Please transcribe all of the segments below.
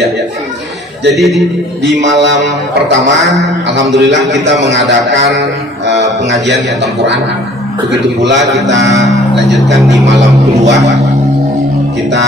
Ya. Jadi di malam pertama, alhamdulillah kita mengadakan pengajian tentang Quran. Begitu pula kita lanjutkan di malam kedua, kita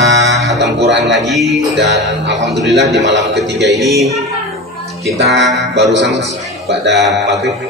khatam Quran lagi, dan alhamdulillah di malam ketiga ini kita barusan pada maghrib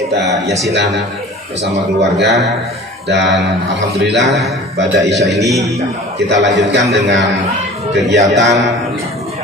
kita yasinan bersama keluarga, dan alhamdulillah pada isya ini kita lanjutkan dengan kegiatan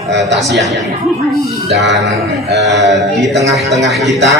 taksiyah. Dan di tengah-tengah kita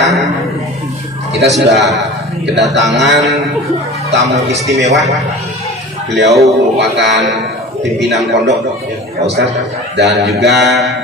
sudah kedatangan tamu istimewa. Beliau merupakan pimpinan pondok, Pak Ustadz, dan juga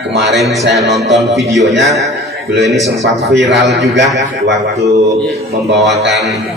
kemarin saya nonton videonya, beliau ini sempat viral juga waktu membawakan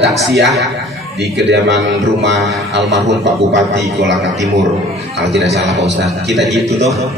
taksiyah di kediaman rumah almarhum Pak Bupati Kolaka Timur, kalau tidak salah Pak Ustadz. Kita gitu toh.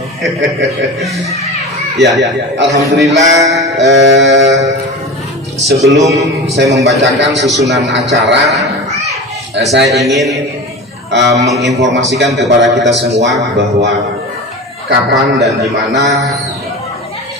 Ya, alhamdulillah. Sebelum saya membacakan susunan acara, saya ingin menginformasikan kepada kita semua bahwa kapan dan di mana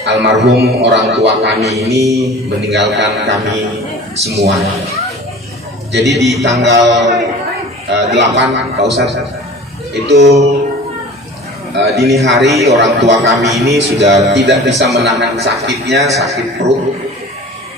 almarhum orang tua kami ini meninggalkan kami semua. Jadi di tanggal 8 Pak Ustadz itu dini hari orang tua kami ini sudah tidak bisa menahan sakitnya, sakit perut,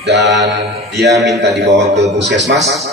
dan dia minta dibawa ke puskesmas.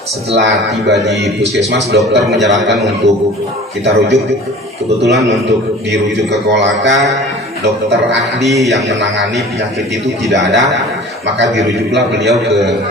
Setelah tiba di puskesmas, dokter menyarankan untuk kita rujuk. Kebetulan untuk dirujuk ke Kolaka, dokter ahli yang menangani penyakit itu tidak ada, maka dirujuklah beliau ke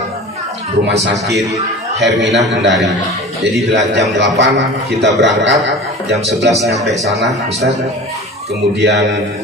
rumah sakit Hermina Kendari. Jadi jam 8 kita berangkat, jam 11 sampai sana Ustaz. Kemudian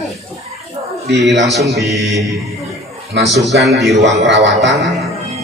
langsung dimasukkan di ruang perawatan,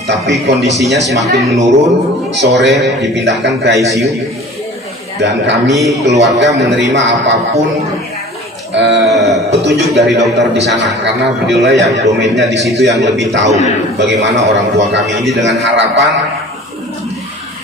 tapi kondisinya semakin menurun. Sore dipindahkan ke ICU, dan kami keluarga menerima apapun petunjuk dari dokter di sana, karena beliau yang domainnya di situ yang lebih tahu bagaimana orang tua kami ini, dengan harapan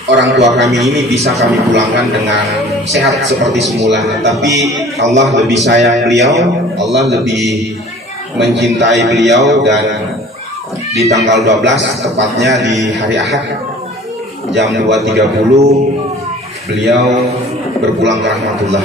orang tua kami ini bisa kami pulangkan dengan sehat seperti semula. Tapi Allah lebih sayang beliau, Allah lebih mencintai beliau, dan di tanggal 12 tepatnya di hari Ahad jam 2.30 beliau berpulang ke rahmatullah,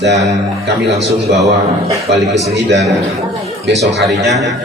dan kami langsung bawa balik ke sini, dan besok harinya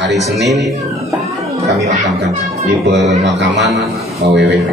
hari Senin kami makamkan di pemakaman Pak Wewe.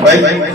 Baik,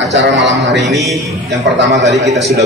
acara malam hari ini yang pertama tadi kita sudah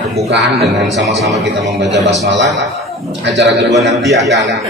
pembukaan dengan sama-sama kita membaca basmalah. Acara kedua nanti akan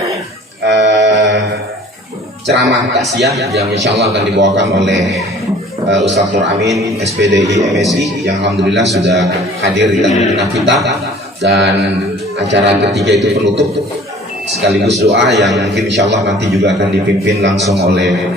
ceramah taksiyah yang insya Allah akan dibawakan oleh Ustadz Nur Amin SPDI MSI yang alhamdulillah sudah hadir di tengah kita. Dan acara ketiga itu penutup sekaligus doa yang mungkin insya Allah nanti juga akan dipimpin langsung oleh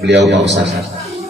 beliau Pak Ustadz.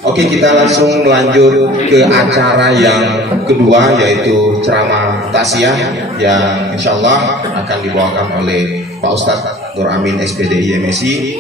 Oke, kita langsung melanjut ke acara yang kedua, yaitu ceramah taksiyah yang insya Allah akan dibawakan oleh Pak Ustadz Nur Amin SPDI MSI.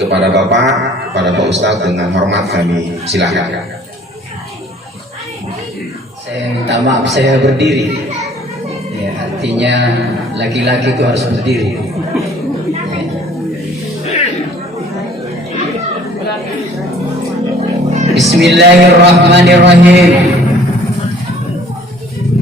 Kepada Bapak, kepada Pak Ustadz, dengan hormat kami silakan. Saya minta maaf, saya berdiri. Ya, artinya laki-laki itu harus berdiri. Bismillahirrahmanirrahim.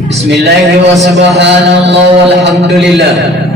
Bismillahirrahmanirrahim. Walhamdulillah.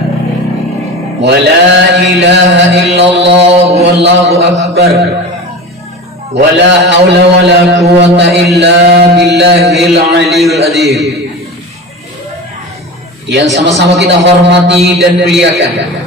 Wa la ilaha illallah wallahu akbar. Wa la hawla wa la quwwata illa billahil aliyyil azim. Yang sama-sama kita hormati dan muliakan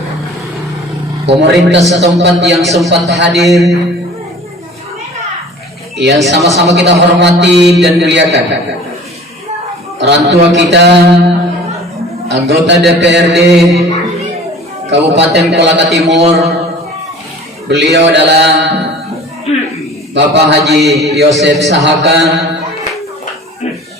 pemerintah setempat yang sempat hadir, yang sama-sama kita hormati dan muliakan orang tua kita, anggota DPRD Kabupaten Kolaka Timur. Beliau adalah Bapak Haji Yosef Sahakan,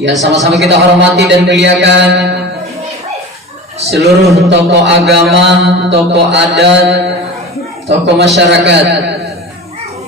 yang sama-sama kita hormati dan muliakan seluruh tokoh agama, tokoh adat, tokoh masyarakat,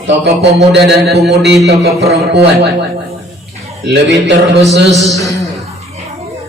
tokoh pemuda dan pemudi, tokoh perempuan, lebih terkhusus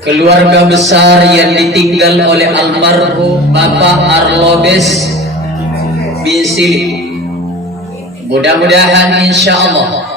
keluarga besar yang ditinggal oleh almarhum Bapak Arlobes bin Sili. Mudah-mudahan insya Allah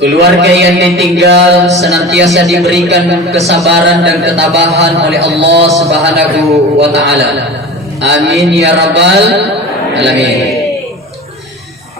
keluarga yang ditinggal senantiasa diberikan kesabaran dan ketabahan oleh Allah Subhanahu wa Ta'ala. Amin ya Rabbal Alamin.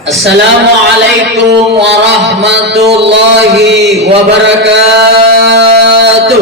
Assalamualaikum warahmatullahi wabarakatuh.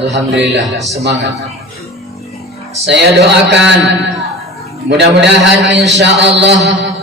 Alhamdulillah, semangat. Saya doakan mudah-mudahan insya Allah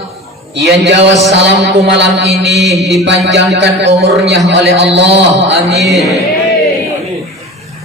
yang jawab salamku malam ini dipanjangkan umurnya oleh Allah. Amin.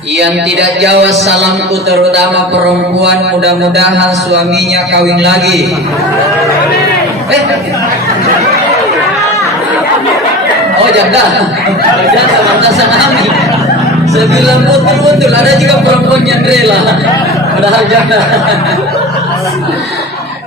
Yang tidak jawab salamku terutama perempuan, mudah-mudahan suaminya kawin lagi. Oh janda, janda mantasan kami. Sebilang betul-betul ada juga perempuan yang rela, padahal janda.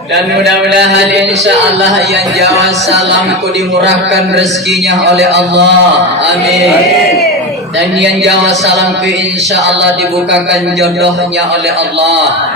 Dan mudah-mudahan insya Allah yang jawab salamku dimurahkan rezekinya oleh Allah. Amin. Dan yang jawab salamku insya Allah dibukakan jodohnya oleh Allah.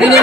Ini.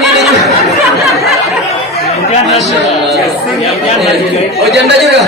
Oh janda juga.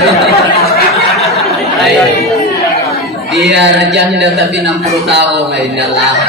Dia janda tapi 60 tahun. Inilah.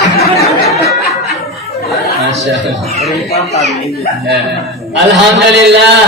Masya Allah. Alhamdulillah.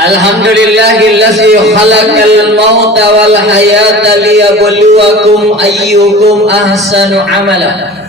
Alhamdulillahillazi khalaqal mauta wal hayata liyabluwakum ayyukum ahsanu amala.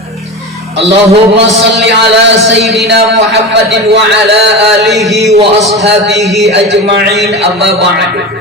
Allahumma salli ala sayyidina Muhammadin wa ala alihi wa ashabihi ajma'in, amma ba'd.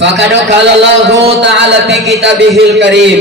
Faqad qala Allahu ta'ala fi kitabihil karim,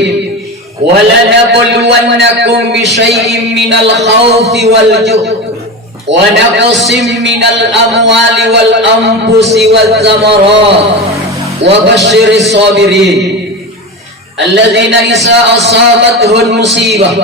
wa lanabluwannakum bi syai'in minal khawfi wal ju' wa naqsim minal amwali wal anfusi waz zamarat wa basyiris sabirin alladzina idza asabatuhum musibah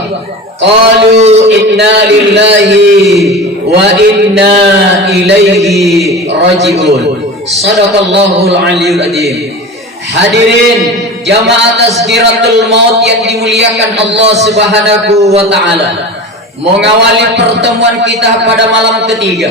qalu inna lillahi wa inna ilaihi raji'un. Sadaqallahul aliyyul adzim. Hadirin jamaah tazkiratul maut yang dimuliakan Allah Subhanahu wa Ta'ala, mengawali pertemuan kita pada malam ketiga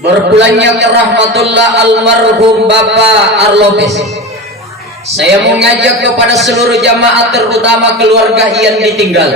berpulangnya ke rahmatullah almarhum Bapak Arlobes, saya mengajak kepada seluruh jamaah terutama keluarga yang ditinggal,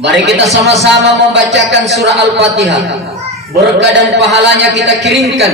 mari kita sama-sama membacakan surah Al-Fatihah. Berkah dan pahalanya kita kirimkan.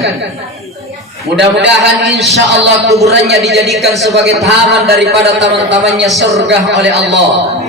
Mudah-mudahan insya Allah kuburannya dijadikan sebagai taman daripada taman-tamannya surga oleh Allah.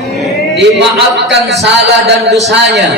Dimaafkan salah dan dosanya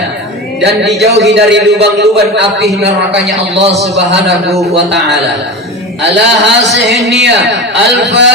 dan dijauhi dari lubang-lubang api nerakanya Allah Subhanahu wa Ta'ala. Ala hasihin niyah. Al-Fatihah.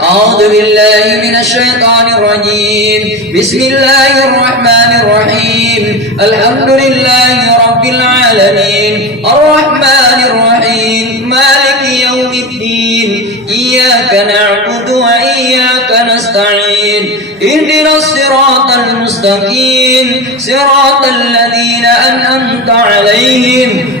A'udzu billahi minasyaitonir rajim. Bismillahirrahmanirrahim. Alhamdulillahi rabbil alamin. Arrahmanir rahim. Maliki yaumiddin. Iyyaka na'budu wa iyyaka nasta'in. Ihdinas siratal mustaqim. Siratal ladzina an'amta 'alaihim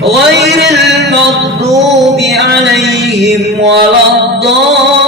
ghairil maghdubi 'alaihim waladdallin.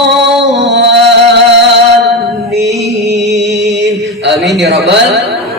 Amin ya rabbal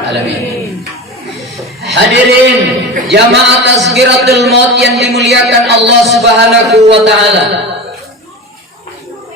alamin. Hadirin jamaah tazkiratul maut yang dimuliakan Allah Subhanahu wa Ta'ala,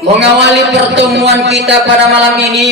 mengawali pertemuan kita pada malam ini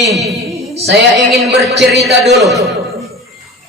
saya ingin bercerita dulu,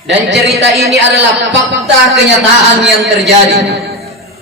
dan cerita ini adalah fakta kenyataan yang terjadi.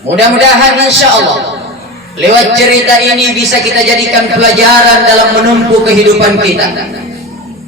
Mudah-mudahan insya Allah lewat cerita ini bisa kita jadikan pelajaran dalam menempuh kehidupan kita.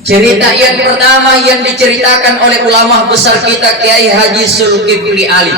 Cerita yang pertama yang diceritakan oleh ulama besar kita, Kiai Haji Zulkifli Ali.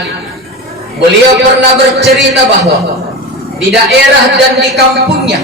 Beliau pernah bercerita bahwa di daerah dan di kampungnya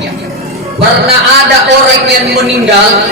pernah ada orang yang meninggal,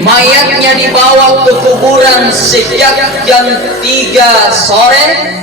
mayatnya dibawa ke kuburan sejak jam 3 sore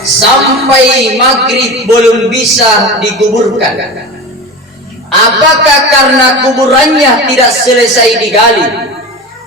sampai maghrib belum bisa dikuburkan. Apakah karena kuburannya tidak selesai digali?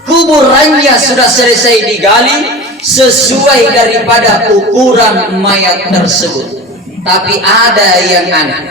Kuburannya sudah selesai digali, sesuai daripada ukuran mayat tersebut. Tapi ada yang aneh.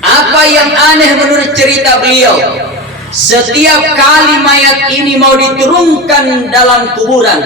Apa yang aneh menurut cerita beliau? Setiap kali mayat ini mau diturunkan dalam kuburan,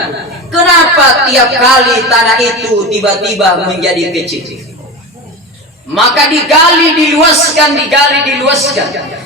kenapa tiap kali tanah itu tiba-tiba menjadi kecil? Maka digali diluaskan.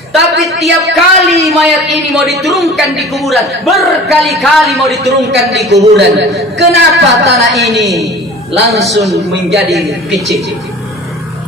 Tapi tiap kali mayat ini mau diturunkan di kuburan, berkali-kali mau diturunkan di kuburan, kenapa tanah ini langsung menjadi kecil?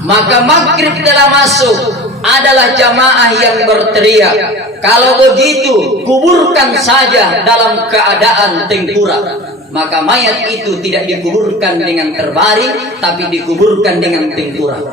Maka maghrib telah masuk, adalah jamaah yang berteriak, kalau begitu kuburkan saja dalam keadaan tengkurap. Maka mayat itu tidak dikuburkan dengan terbaring, tapi dikuburkan dengan tengkurap.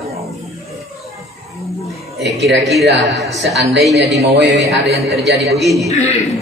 Kira-kira seandainya di Mawewe ada yang terjadi begini,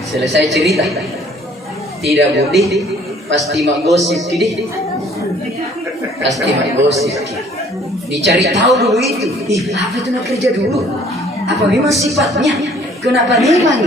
selesai cerita. Tidak budi, pasti menggosip kini. Pasti menggosip. Dicari tahu dulu itu. Apa itu nak kerja dulu? Apa memang sifatnya? Kenapa memang?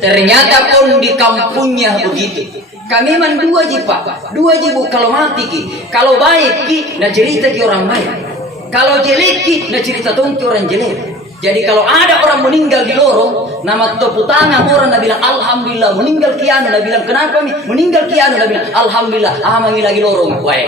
Ternyata pun di kampungnya begitu. Kami memang dua ji pak, dua ji bu kalau mati ki, kalau baik ki, nak cerita ki orang baik. Kalau jelek ki, nak cerita dong ki orang jelek. Jadi kalau ada orang meninggal di lorong, nama tepuk tangan orang nak bilang alhamdulillah, meninggal kianu nak bilang kenapa mi? Meninggal kianu nak bilang alhamdulillah, amangi lagi lorong. Wah,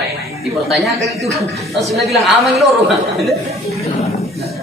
dipertanyakan itu kan langsung nak bilang amangi lorong.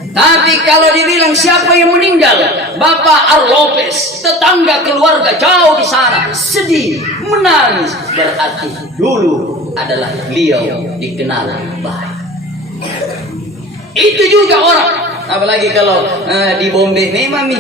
Tapi kalau dibilang siapa yang meninggal, Bapak Arlopes, tetangga keluarga jauh di sana, sedih, menangis, berarti dulu adalah beliau dikenal baik. Itu juga orang. Apalagi kalau di Bombay memang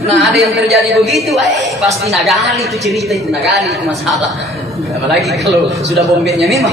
nah ada yang terjadi begitu, pasti nagali itu cerita, itu nagali itu masalah. Apalagi kalau sudah Bombaynya memang.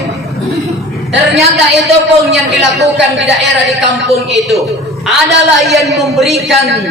Ternyata itu pun yang dilakukan di daerah di kampung itu adalah yang memberikan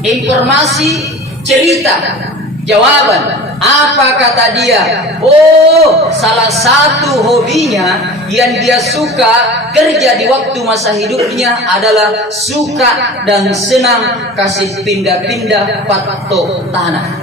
informasi, cerita, jawaban. Apa kata dia? Oh, salah satu hobinya yang dia suka kerja di waktu masa hidupnya adalah suka dan senang kasih pindah-pindah patok tanah.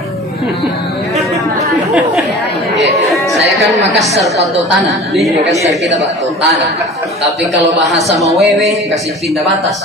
Saya kan Makassar patok tanah, di Makassar kita patok tanah. Tapi kalau bahasa Mawewe kasih pindah batas.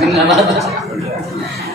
Pindah batas.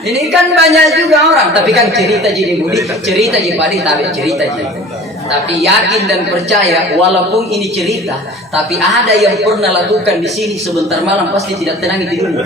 Ini kan banyak juga orang, tapi kan cerita jadi budi, cerita jadi padi, tapi cerita jadi. Tapi yakin dan percaya, walaupun ini cerita, tapi ada yang pernah lakukan di sini sebentar malam pasti tidak tenang tidurnya.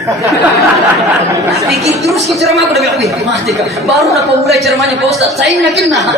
Dikit terus ke ceramah aku udah bilang, mati kak. Baru nak mulai ceramahnya Pak Ustaz, saya yakin nah.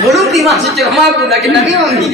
Belum dimaksud ceramah aku dah kita memang nih.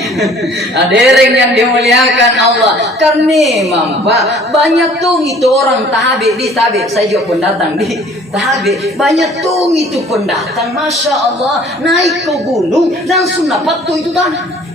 Adereng yang dimuliakan Allah. Kan memang Pak, banyak tuh itu orang tabe di tabe. Saya juga pendatang di tabe. Banyak tuh itu pendatang, masya Allah, naik ke gunung langsung dapat tuh itu tanah.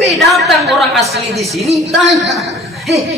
Datang orang asli di sini tanya,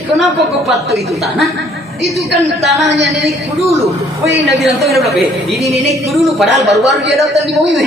kenapa kau patuh itu tanah? Itu kan tanahnya nenekku dulu. Weh, nak bilang tuh, ini nenekku dulu. Padahal baru-baru dia datang di Mawewe.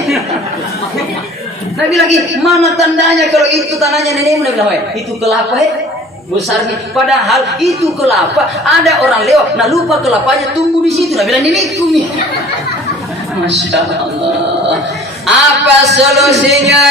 Nabi lagi, mana tandanya kalau itu tanahnya nenekmu? Nabi bilang, itu kelapa besar nih. Padahal itu kelapa. Ada orang lewat, nah lupa kelapanya tumbuh di situ. Nabi bilang nenekku nih. Masya Allah. Apa solusinya?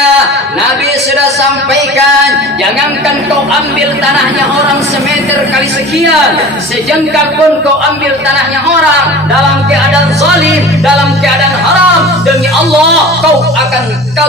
Nabi sudah sampaikan, jangankan kau ambil tanahnya orang semeter kali sekian, sejengkal pun kau ambil tanahnya orang dalam keadaan zalim, dalam keadaan haram, demi Allah kau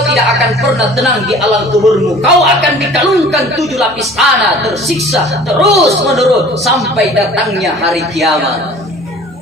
tidak akan pernah tenang di alam kuburmu. Kau akan dikalungkan 7 lapis tanah, tersiksa terus menerus sampai datangnya hari kiamat.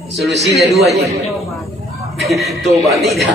Solusinya 2 aja. Tobat tidak.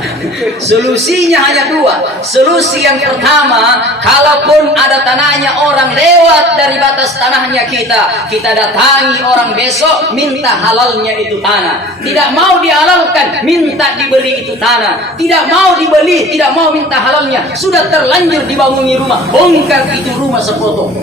Solusinya hanya 2. Solusi yang pertama, kalaupun ada tanahnya orang lewat dari batas tanahnya kita datangi orang besok, minta halalnya itu tanah. Tidak mau dihalalkan, minta dibeli itu tanah. Tidak mau dibeli, tidak mau minta halalnya. Sudah terlanjur dibangun rumah, bongkar itu rumah sepotong.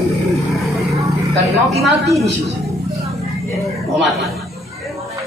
Kan mau mati di situ. Mau mati.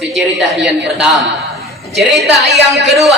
Itu cerita yang pertama. Cerita yang kedua,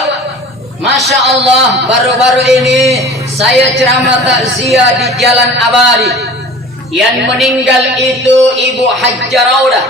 masya Allah, baru-baru ini saya ceramah takziah di Jalan Abadi. Yang meninggal itu Ibu Hajjah Raudah,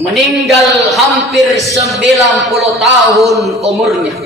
meninggal hampir 90 tahun umurnya.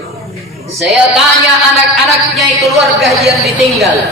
Saya tanya anak-anaknya keluarga yang ditinggal,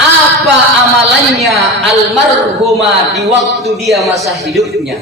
apa amalannya almarhumah di waktu dia masa hidupnya?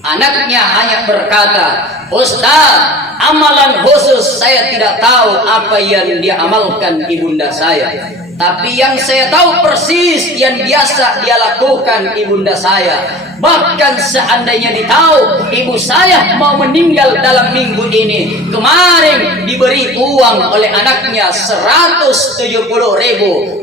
Anaknya hanya berkata, Ustaz, amalan khusus saya tidak tahu apa yang dia amalkan ibunda saya. Tapi yang saya tahu persis yang biasa dia lakukan ibunda saya. Bahkan seandainya ditahu ibu saya mau meninggal dalam minggu ini, kemarin diberi uang oleh anaknya 170.000,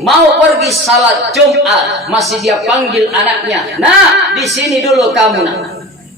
mau pergi salat Jumat, masih dia panggil anaknya, nah di sini dulu kamu nak.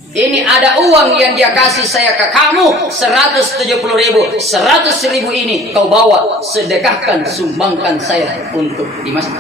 Ini ada uang yang dia kasih saya ke kamu 170.000, 100.000 ini kau bawa, sedekahkan, sumbangkan saya untuk di masjid.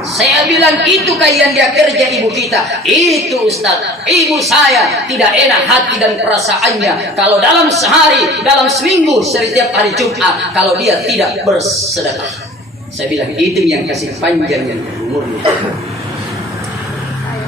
Saya bilang itu yang dia kerja ibu kita. Itu Ustaz, ibu saya tidak enak hati dan perasaannya kalau dalam sehari, dalam seminggu, setiap hari Jumat kalau dia tidak bersedekah. Saya bilang itu yang kasih panjang yang umurnya.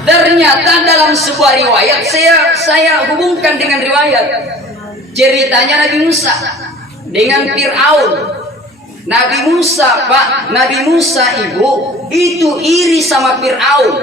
Ternyata dalam sebuah riwayat saya hubungkan dengan riwayat ceritanya Nabi Musa dengan Fir'aun. Nabi Musa, Pak, Nabi Musa ibu itu iri sama Fir'aun.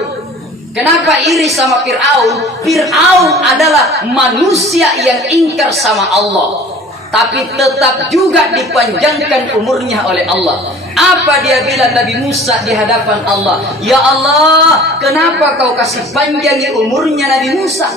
Kenapa iri sama Fir'aun? Fir'aun adalah manusia yang ingkar sama Allah, tapi tetap juga dipanjangkan umurnya oleh Allah. Apa dia bilang Nabi Musa di hadapan Allah? Ya Allah, kenapa kau kasih panjangi umurnya Nabi Musa?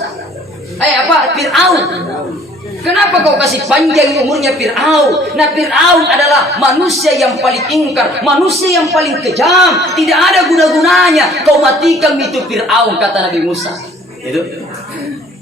Fir'aun. Kenapa kau kasih panjang umurnya Fir'aun? Nah, Fir'aun adalah manusia yang paling ingkar, manusia yang paling kejam, tidak ada guna-gunanya. Kau matikan itu Fir'aun, kata Nabi Musa. Itu.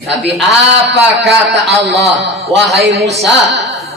Tapi apa kata Allah? Wahai Musa,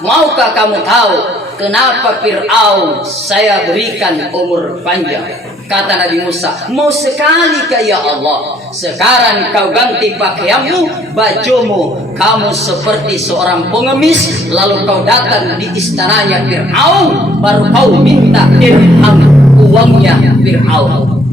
maukah kamu tahu kenapa Fir'aun saya berikan umur panjang? Kata Nabi Musa, mau sekali ya Allah, sekarang kau ganti pakaianmu, bajumu, kamu seperti seorang pengemis, lalu kau datang di istananya Fir'aun, baru kau minta dirham uangnya Fir'aun.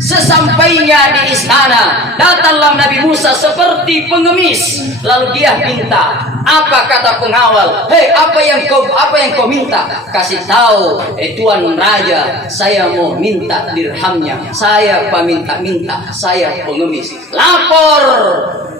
Sesampainya di istana, datanglah Nabi Musa seperti pengemis, lalu dia minta. Apa kata pengawal? Hei, apa yang kau minta? Kasih tahu, Tuan Raja, saya mau minta dirhamnya. Saya minta, saya pengemis. Lapor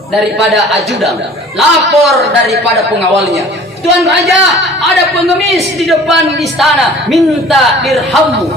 daripada ajudan, lapor daripada pengawalnya. Tuan Raja, ada pengemis di depan istana, minta dirhammu.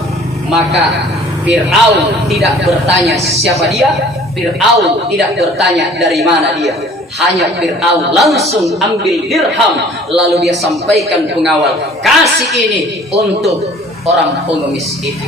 Maka Fir'aun tidak bertanya siapa dia, Fir'aun tidak bertanya dari mana dia. Hanya Fir'aun langsung ambil dirham, lalu dia sampaikan pengawal, kasih ini untuk orang pengemis itu.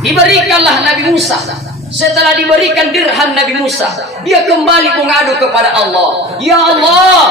Diberikanlah Nabi Musa. Setelah diberikan dirham Nabi Musa, dia kembali mengadu kepada Allah. Ya Allah,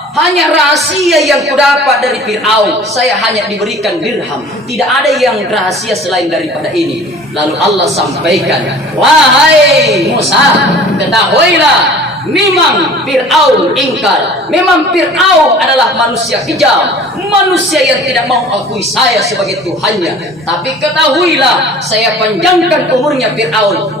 hanya rahasia yang kudapat dari Fir'aun, saya hanya diberikan dirham, tidak ada yang rahasia selain daripada ini. Lalu Allah sampaikan, wahai Musa, ketahuilah, memang Fir'aun ingkar, memang Fir'aun adalah manusia kejam, manusia yang tidak mau akui saya sebagai Tuhannya. Tapi ketahuilah, saya panjangkan umurnya Fir'aun.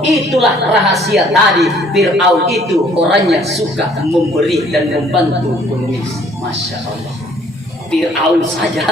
Itulah rahasia tadi. Fir'aun itu orangnya suka memberi dan membantu pengemis. Masya Allah, Fir'aun saja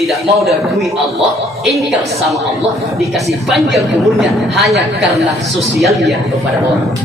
tidak mau diakui Allah, ingkar sama Allah, dikasih panjang umurnya hanya karena sosialnya kepada orang.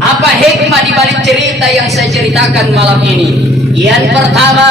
Apa hikmah di balik cerita yang saya ceritakan malam ini? Yang pertama,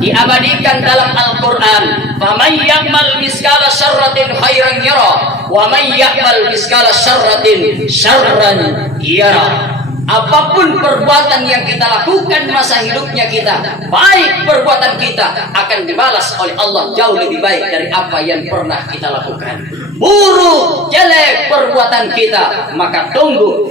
diabadikan dalam Al-Quran, faman ya'mal miskala syarratin khairan yara, wa man ya'mal miskala syarratin syarran yara. Apapun perbuatan yang kita lakukan masa hidupnya kita, baik perbuatan kita akan dibalas oleh Allah jauh lebih baik dari apa yang pernah kita lakukan. Buruk, jelek perbuatan kita, maka tunggu,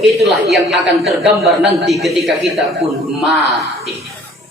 itulah yang akan tergambar nanti ketika kita pun mati.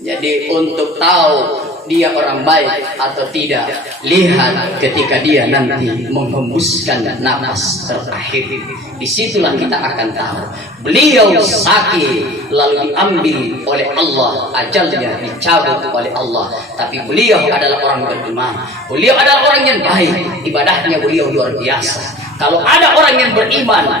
Jadi untuk tahu dia orang baik atau tidak, lihat ketika dia nanti menghembuskan nafas terakhir. disitulah kita akan tahu beliau sakit lalu diambil oleh Allah, ajalnya dicabut oleh Allah. Tapi beliau adalah orang beriman, beliau adalah orang yang baik, ibadahnya beliau luar biasa. Kalau ada orang yang beriman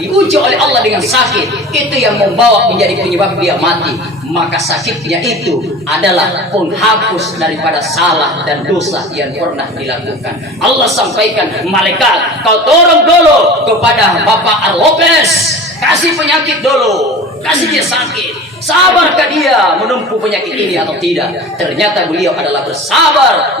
diuji oleh Allah dengan sakit, itu yang membawa menjadi penyebab dia mati, maka sakitnya itu adalah penghapus daripada salah dan dosa yang pernah dilakukan. Allah sampaikan, malaikat, kau tolong dulu kepada Bapak Lopez, kasih penyakit dulu, kasih dia sakit. Sabarkah dia menempuh penyakit ini atau tidak? Ternyata beliau adalah bersabar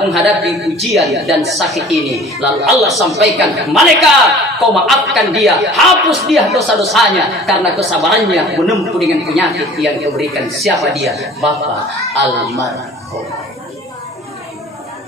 menghadapi ujian dan sakit ini. Lalu Allah sampaikan, malaikat, kau maafkan dia, hapus dia dosa-dosanya, karena kesabarannya menempuh dengan penyakit yang kau berikan. Siapa dia? Bapak almarhum.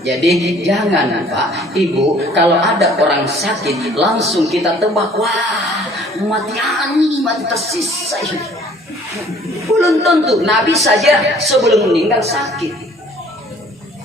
Jadi jangan Pak, Ibu, kalau ada orang sakit langsung kita tebak, wah mati ani, mati tersisa. Belum tentu. Nabi saja sebelum meninggal sakit.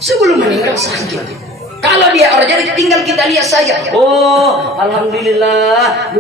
Sebelum meninggal sakit. Kalau dia orang jadi tinggal kita lihat saja. Oh, alhamdulillah.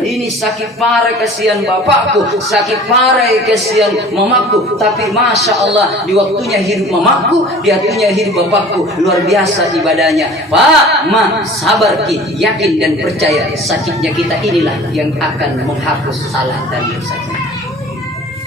Ini sakit parah, kasihan bapakku, sakit parah, kasihan mamaku. Tapi masya Allah, di waktunya hidup mamaku, di waktunya hidup bapakku, luar biasa ibadahnya. Pak, Ma, sabar Ki, yakin dan percaya sakitnya kita inilah yang akan menghapus salah dan dosa kita.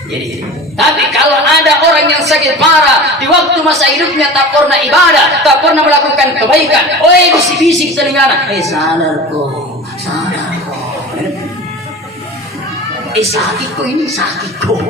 Jadi, tapi kalau ada orang yang sakit parah di waktu masa hidupnya tak pernah ibadah, tak pernah melakukan kebaikan, oi bisik-bisik telingana, sadar kok, sadar kok, sakit kok ini sakit kok.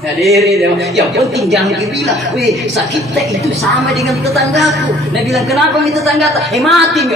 Nah diri yang penting jangan dibilang, sakitnya itu sama dengan tetanggaku. Nah bilang kenapa nih tetangga? Mati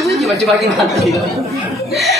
pun cuma mati.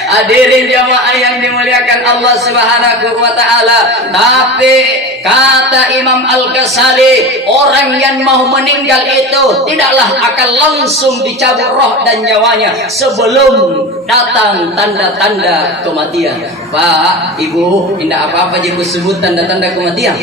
Hadirin jamaah yang dimuliakan Allah Subhanahu wa taala. Tapi kata Imam Al-Ghazali, orang yang mau meninggal itu tidaklah akan langsung dicabut roh dan nyawanya sebelum datang tanda-tanda kematian. Pak, Ibu, tidak apa-apa Ibu sebut tanda-tanda kematian.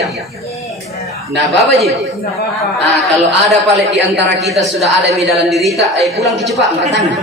Nah, apa Ji? Nah, kalau ada paling di antara kita sudah ada di dalam derita, pulang cepat angkat tangan.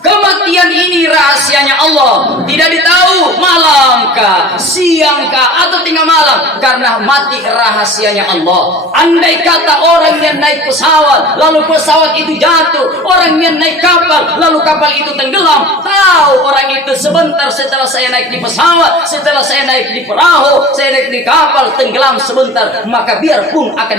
Kematian ini rahasianya Allah, tidak ditahu malamkah, siangkah, atau tengah malam, karena mati rahasianya Allah. Andai kata orang yang naik pesawat, lalu pesawat itu jatuh, orang yang naik kapal, lalu kapal itu tenggelam, tahu orang itu sebentar setelah saya naik di pesawat, setelah saya naik di perahu, saya naik di kapal, tenggelam sebentar, maka biarpun akan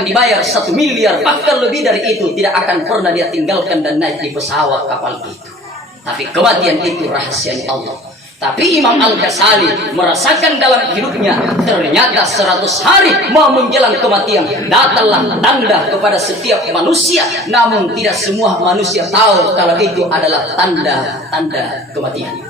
dibayar 1 miliar, bahkan lebih dari itu, tidak akan pernah dia tinggalkan dan naik di pesawat kapal itu. Tapi kematian itu rahasianya Allah. Tapi Imam Al-Ghazali merasakan dalam hidupnya, ternyata 100 hari mau menjelang kematian, datanglah tanda kepada setiap manusia. Namun tidak semua manusia tahu kalau itu adalah tanda-tanda kematian.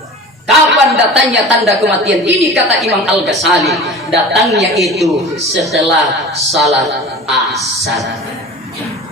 Kapan datangnya tanda kematian ini? Kata Imam Al-Ghazali, datangnya itu setelah salat asar.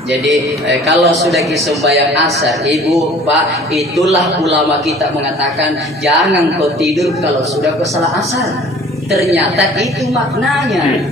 Jadi kalau sudah sembahyang asar, Ibu, Pak, itulah ulama kita mengatakan jangan kau tidur kalau sudah ke salat asar. Ternyata itu maknanya.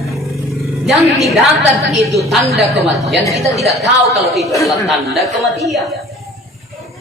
Yang tidak itu tanda kematian, kita tidak tahu kalau itu adalah tanda kematian.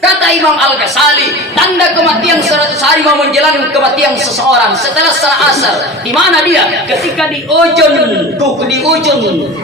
Kata Imam Al-Ghazali, tanda kematian 100 hari mau menjelang kematian seseorang setelah salat asar. Di mana dia? Ketika di ujung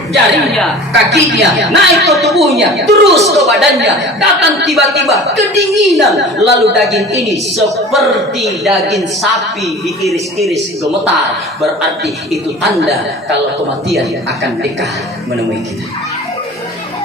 jarinya, kakinya, naik ke tubuhnya, terus ke badannya, datang tiba-tiba kedinginan. Lalu daging ini seperti daging sapi diiris-iris gemetar. Berarti itu tanda kalau kematian akan dekat menemui kita.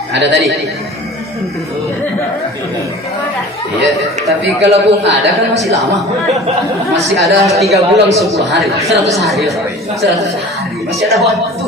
Ada tadi? Iya, tapi kalau pun ada kan masih lama. Masih ada 3 bulan 10 hari, 100 hari. 100 hari masih ada waktu.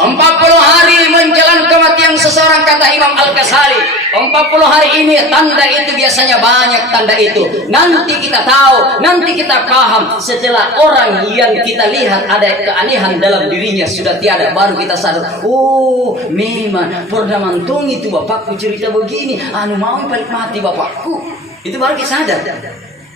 40 hari menjelang kematian seseorang, kata Imam Al-Ghazali. 40 hari ini tanda itu biasanya banyak tanda itu. Nanti kita tahu, nanti kita paham setelah orang yang kita lihat ada keanehan dalam dirinya sudah tiada, baru kita sadar. Oh, memang pernah mantung itu bapakku cerita begini. Mau balik mati bapakku. Itu baru kita sadar.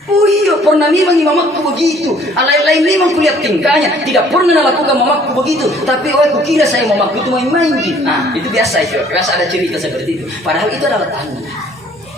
Oh iya, pernah memang mamaku begitu. Lain memang kulihat tingkahnya, tidak pernah lakukan mamaku begitu. Tapi aku kira saya mamaku itu main-main gitu. Nah, itu biasa itu. Biasa ada cerita seperti itu. Padahal itu adalah tanda.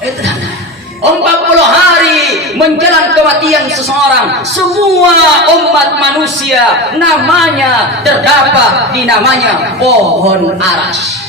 Itu tanda. 40 hari menjelang kematian seseorang, semua umat manusia namanya terdapat di namanya pohon aras.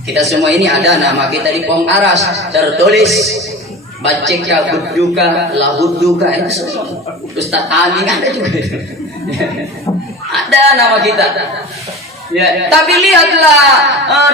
Kita semua ini ada nama kita di pohon aras, tertulis baceka budduka lahudduka, itu semua. Ustaz Amin ada juga. Ada nama kita. Ya, tapi lihatlah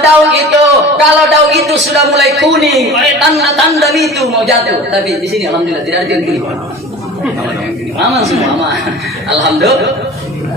daun itu, kalau daun itu sudah mulai kuning, tanda-tanda itu mau jatuh. Tapi di sini alhamdulillah tidak ada yang kuning. Aman semua, aman.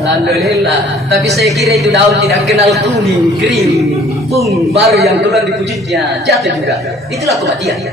Alhamdulillah. Tapi saya kira itu daun tidak kenal kuning, kering, pun baru yang keluar di pucuknya jatuh juga. Itulah kematian.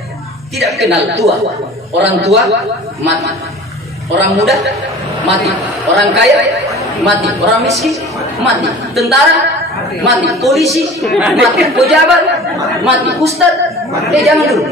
Tidak kenal tua. Orang tua mati. Orang muda mati. Orang kaya mati. Orang miskin mati. Tentara mati. Polisi mati. Pejabat mati. Ustaz jangan dulu.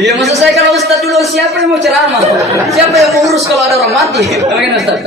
Iya, maksud saya kalau Ustaz dulu, siapa yang mau ceramah? Siapa yang mau urus kalau ada orang mati? Bagaimana Ustaz?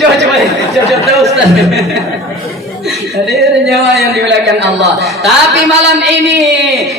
Coba Ustaz. Hadirin nyawa yang dimuliakan Allah. Tapi malam ini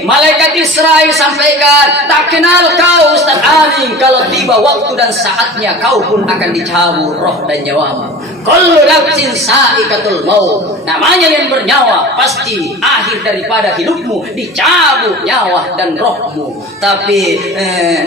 malaikat Israel sampaikan, tak kenal kau Ustaz Amin, kalau tiba waktu dan saatnya kau pun akan dicabut roh dan nyawamu. Kullu nafsin sa'iqatul maut. Namanya yang bernyawa pasti akhir daripada hidupmu, dicabut nyawa dan rohmu. Tapi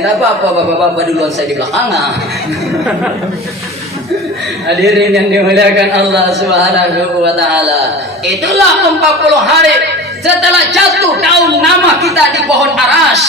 enggak apa-apa bapak-bapak, duluan saya di belakangan. Hadirin yang dimuliakan Allah Subhanahu wa taala. Itulah 40 hari setelah jatuh daun nama kita di pohon aras,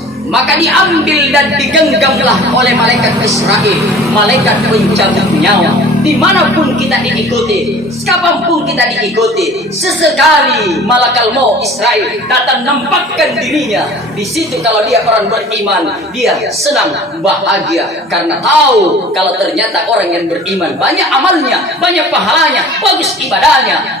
maka diambil dan digenggamlah oleh malaikat Israel, malaikat pencabut nyawa. Dimanapun kita diikuti, kapanpun kita diikuti, sesekali malakal maut Israel datang nampakkan dirinya di situ. Kalau dia orang beriman, dia senang bahagia karena tahu kalau ternyata orang yang beriman banyak amalnya, banyak pahalanya, bagus ibadahnya,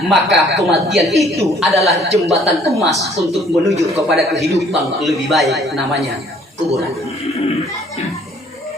maka kematian itu adalah jembatan emas untuk menuju kepada kehidupan lebih baik, namanya kuburan.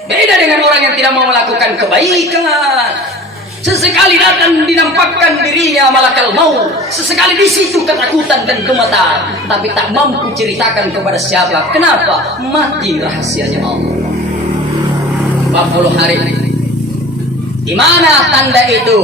Beda dengan orang yang tidak mau melakukan kebaikan. Sesekali datang dinampakkan dirinya malakal maut, sesekali di situ ketakutan dan gemetar, tapi tak mampu ceritakan kepada siapa. Kenapa? Mati rahasianya Allah. 40 hari. Di mana tanda itu?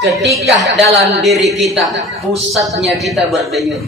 Ketika dalam diri kita pusatnya kita berdenyut.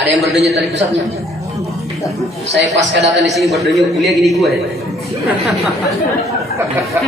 Ada yang berdenyut dari pusatnya? Saya pasca datang di sini berdenyut, kuliah gini gue.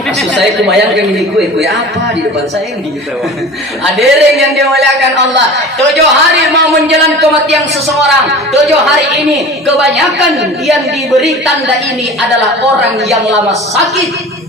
Maksud saya kebayangkan gini gue apa di depan saya yang gitu. Hadirin yang dimuliakan Allah, 7 hari mau menjelang kematian seseorang. 7 hari ini kebanyakan yang diberi tanda ini adalah orang yang lama sakit.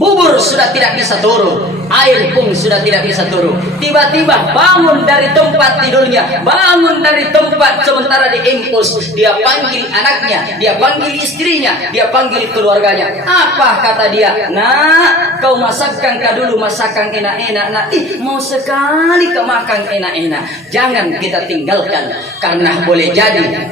Bubur sudah tidak bisa turun, air pun sudah tidak bisa turun. Tiba-tiba bangun dari tempat tidurnya, bangun dari tempat sementara diimpus. Dia panggil anaknya, dia panggil istrinya, dia panggil keluarganya. Apa kata dia? Nak, kau masakkan kah dulu masakan enak-enak. Nak, mau sekali kau makan enak-enak. Jangan kita tinggalkan, karena boleh jadi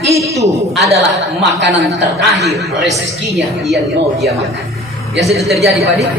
itu adalah makanan terakhir rezekinya yang mau dia makan. Biasa itu terjadi Pak Dik.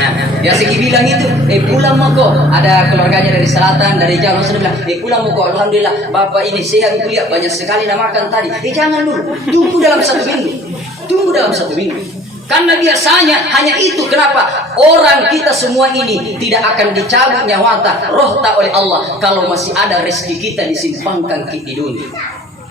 Nah, biasa bilang itu, pulang mau kok. Ada keluarganya dari selatan, dari jauh, sudah bilang, pulang mau kok. Alhamdulillah, bapak ini sehat kuliah, banyak sekali nak makan tadi. Jangan dulu, tunggu dalam 1 minggu. Tunggu dalam 1 minggu. Karena biasanya hanya itu kenapa orang kita semua ini tidak akan dicabut nyawa roh tak oleh Allah kalau masih ada rezeki kita disimpangkan di dunia.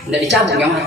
Tidak dicabut nyawa.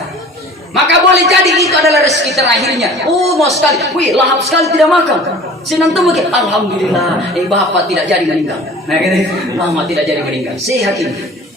Maka boleh jadi itu adalah rezeki terakhirnya. Oh, mau sekali, lahap sekali tidak makan. Senantung mungkin, alhamdulillah, bapak tidak jadi meninggal. Nah, gitu. Mama tidak jadi meninggal. Sehat ini.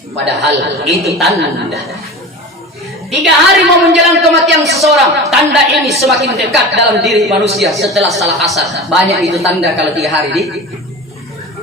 Padahal itu tanda. 3 hari mau menjelang kematian seseorang, tanda ini semakin dekat dalam diri manusia setelah salah asar. Banyak itu tanda kalau 3 hari.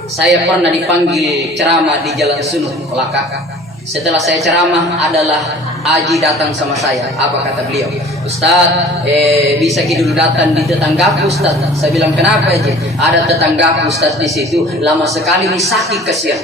Saya pernah dipanggil ceramah di Jalan Sunuh, Kolaka. Setelah saya ceramah adalah Aji datang sama saya. Apa kata beliau? Ustaz, bisa kita dulu datang di tetanggaku Ustaz. Saya bilang kenapa Aji? Ada tetanggaku Ustaz di situ. Lama sekali nih sakit kesian.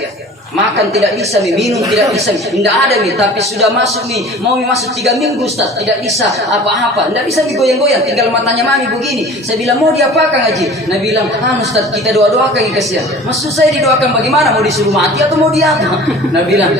makan tidak bisa, minum tidak bisa, tidak ada nih. Tapi sudah masuk nih, mau masuk 3 minggu Ustaz, tidak bisa apa-apa, tidak bisa digoyang-goyang, tinggal matanya mami begini. Saya bilang mau diapakan Haji? Nah bilang, Ustaz kita doakan kasihan. Maksud saya didoakan bagaimana? Mau disuruh mati atau mau diapa? Nah bilang,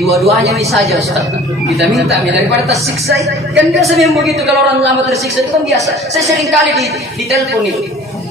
dua-duanya nih saja Ustaz. Kita minta daripada tersiksa. Kan biasa memang begitu kalau orang lama tersiksa itu kan biasa. Saya sering kali di telepon nih.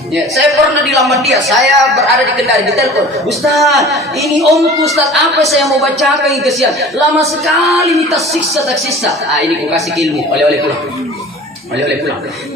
Ya, saya pernah dilamar dia, saya berada di Kendari, di telepon, Ustaz, ini omku Ustaz, apa saya mau bacakan ini kesian, lama sekali minta siksa tak siksa. Ini aku kasih ilmu, oleh-oleh pulang.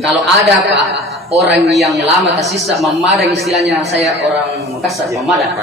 Kalau ada Pak orang yang lama tak siksa, memadang istilahnya, saya orang Makassar, memadang.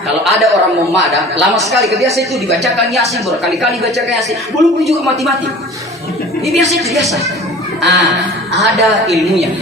Kalau ada orang memadang, lama sekali, kebiasa itu dibacakan Yasin, berkali-kali bacakan Yasin, belum juga mati-mati. Ini biasa itu biasa. Ada ilmunya.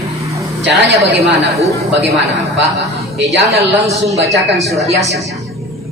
Caranya bagaimana Bu? Bagaimana Pak? Jangan langsung bacakan surat Yasin,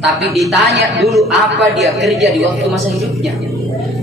tapi ditanya dulu apa dia kerja di waktu masa hidupnya.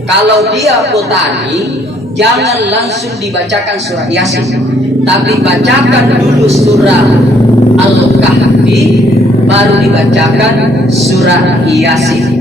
Kalau dia petani, jangan langsung dibacakan surat Yasin, tapi bacakan dulu surah Al-Kahfi, baru dibacakan surah Yasin.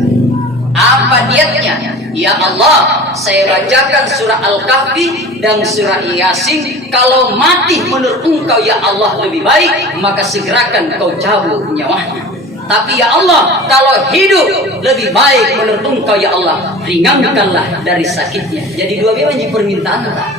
Apa niatnya? Ya Allah, saya bacakan surah Al-Kahfi dan surah Yasin. Kalau mati menurut Engkau ya Allah lebih baik, maka segerakan Kau cabut nyawanya. Tapi ya Allah, kalau hidup lebih baik menurut Engkau ya Allah, ringankanlah dari sakitnya. Jadi dua biji permintaan tak.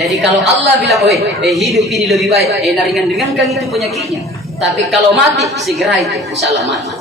Jadi kalau Allah bilang, hidup ini lebih baik, ringankan itu penyakitnya. Tapi kalau mati segera itu salah mati.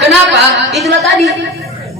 Kenapa? Itulah tadi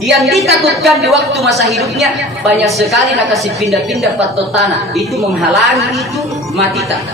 yang ditakutkan di waktu masa hidupnya. Banyak sekali nak kasih pindah-pindah patok tanah, itu menghalangi itu mati tak.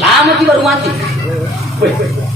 Lama baru mati.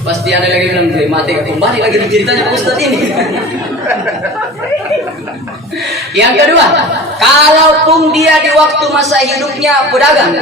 Pasti ada lagi bilang mati kembali lagi ceritanya Ustaz ini. Yang kedua, kalaupun dia di waktu masa hidupnya pedagang,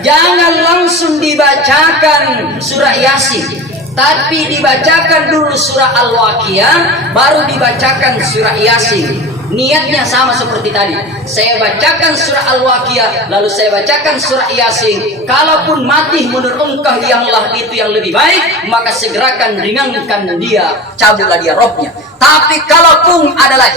jangan langsung dibacakan surah Yasin, tapi dibacakan dulu surah Al-Waqiah, baru dibacakan surah Yasin. Niatnya sama seperti tadi. Saya bacakan surah Al-Waqiah, lalu saya bacakan surah Yasin. Kalaupun mati menurut Engkau yang itu yang lebih baik, maka segerakan ringankan dia, cabutlah dia rohnya. Tapi kalaupun adalah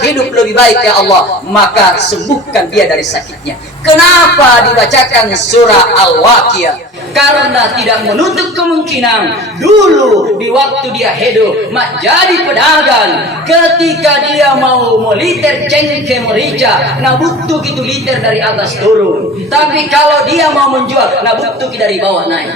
hidup lebih baik ya Allah, maka sembuhkan dia dari sakitnya. Kenapa dibacakan surah Al-Waqiah? Karena tidak menutup kemungkinan dulu di waktu dia hidup jadi pedagang, ketika dia mau meliter cengkeh merica, nah butuh gitu liter dari atas turun. Tapi kalau dia mau menjual, nah butuh dari bawah naik.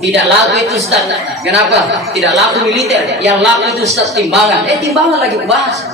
Tidak laku itu Ustaz. Kenapa? Tidak laku militer. Yang laku itu Ustaz timbangan. Timbangan lagi bahas.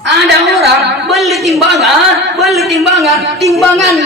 Ada orang beli timbangan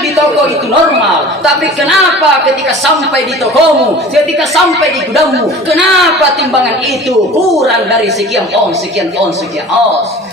di toko itu normal. Tapi kenapa ketika sampai di tokomu, ketika sampai di gudangmu, kenapa timbangan itu kurang dari sekian ons?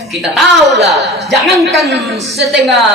Kita tahulah, jangankan setengah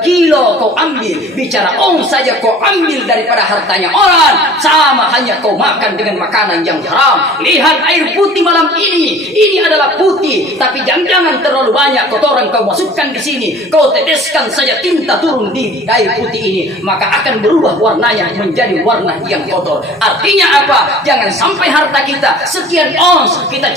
kilo kau ambil, bicara saja kau ambil daripada hartanya orang, sama hanya kau makan dengan makanan yang haram. Lihat air putih malam ini adalah putih, tapi jangan terlalu banyak kotoran kau masukkan di sini. Kau teteskan saja tinta turun di air putih ini, maka akan berubah warnanya menjadi warna yang kotor. Artinya apa? Jangan sampai harta kita sekian ons kita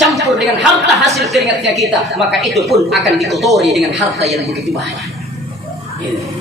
campur dengan harta hasil keringatnya kita, maka itu pun akan dikotori dengan harta yang begitu banyak.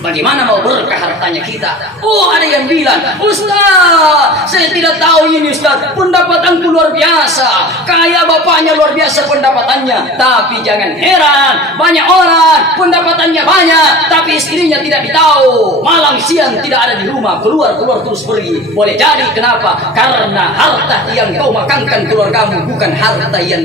Bagaimana mau berkah hartanya kita? Ada yang bilang, Ustaz, saya tidak tahu ini Ustaz, pendapatanku luar biasa, kaya bapaknya luar biasa pendapatannya. Tapi jangan heran, banyak orang pendapatannya banyak, tapi istrinya tidak ditahu, malam siang tidak ada di rumah, keluar terus pergi. Boleh jadi kenapa? Karena harta yang kau makankan keluargamu bukan harta yang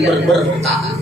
berberkah.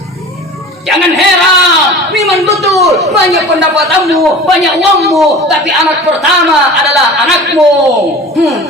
Jangan heran, memang betul banyak pendapatanmu, banyak uangmu, tapi anak pertama adalah anakmu.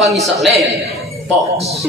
Pangisah lem, box.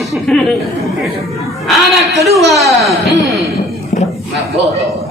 Anak kedua, bodoh.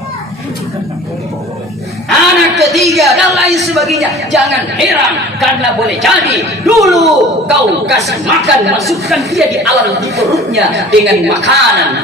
Anak ketiga dan lain sebagainya. Jangan heran, karena boleh jadi dulu kau kasih makan, masukkan dia di alam di perutnya dengan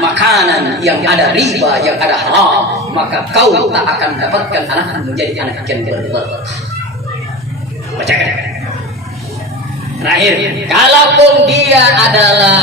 makanan yang ada riba, yang ada haram, maka kau tak akan dapatkan anak menjadi anak yang berberkah. Bacakan. Terakhir, kalaupun dia adalah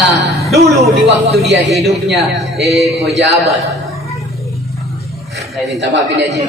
dulu di waktu dia hidupnya pejabat, saya minta maaf ini aja.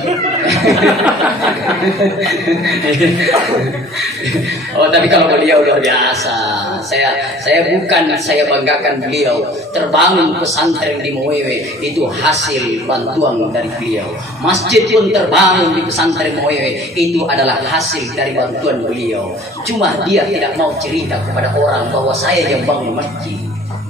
Oh, tapi kalau beliau luar biasa. Saya banggakan beliau. Terbangun pesantren di Moewe itu hasil bantuan dari beliau. Masjid pun terbangun di pesantren Moewe itu adalah hasil dari bantuan beliau. Cuma dia tidak mau cerita kepada orang bahwa saya yang bangun masjid.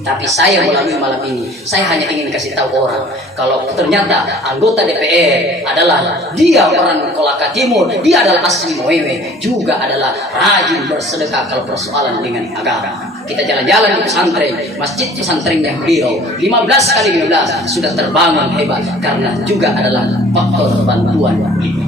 Tapi saya melalui malam ini, saya hanya ingin kasih tahu orang kalau ternyata anggota DPR adalah dia orang Kolaka Timur, dia adalah asli Moewe, juga adalah rajin bersedekah kalau persoalan dengan agama. Kita jalan-jalan di pesantren, masjid pesantrennya beliau 15 kali 15 sudah terbangun hebat karena juga adalah faktor bantuan beliau.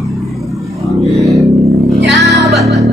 Ya,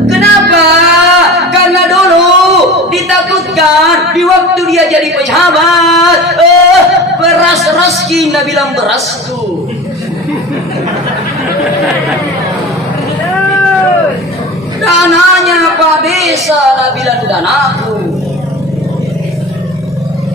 kenapa? Karena dulu ditakutkan di waktu dia jadi pejabat, beras rezeki, Nabi bilang berasku. Dananya Pak Desa, Nabi bilang danaku.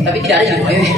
Tapi tidak ada di Moewe.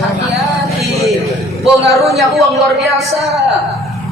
Hati-hati, pengaruhnya uang luar biasa.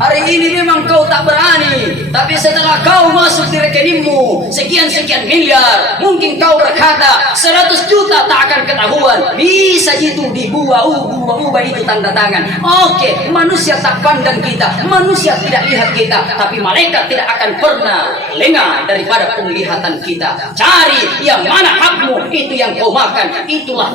Hari ini memang kau tak berani, tapi setelah kau masuk di rekeningmu sekian-sekian miliar, mungkin kau berkata 100 juta tak akan ketahuan. Bisa itu diubah itu tanda tangan. Oke, manusia tak pandang kita, manusia tidak lihat kita, tapi malaikat tidak akan pernah lengah daripada penglihatan kita. Cari yang mana hakmu, itu yang kau makan, itulah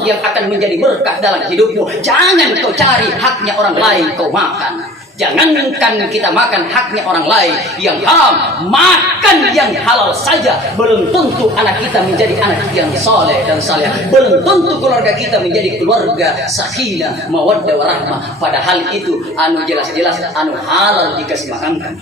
yang akan menjadi berkah dalam hidupmu. Jangan kau cari haknya orang lain kau makan. Jangankan kita makan haknya orang lain yang haram, makan yang halal saja belum tentu anak kita menjadi anak yang soleh dan saleh, belum tentu keluarga kita menjadi keluarga sakinah mawaddah warahmah. Padahal itu jelas-jelas halal dikasih makan.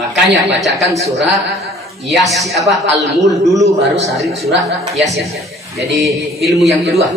Makanya bacakan surah Yasin Al-Mulk dulu baru surah Yasin. Jadi ilmu yang kedua.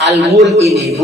Al-Mulk ini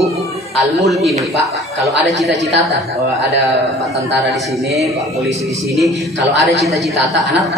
Al-Mulk ini Pak, kalau ada cita-cita, ada Pak tentara di sini, Pak polisi di sini, kalau ada cita-cita anak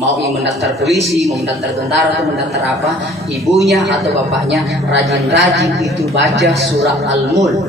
mau mendaftar polisi, mau mendaftar tentara atau mendaftar apa, ibunya atau bapaknya rajin-rajin itu baca surah Al-Mulk.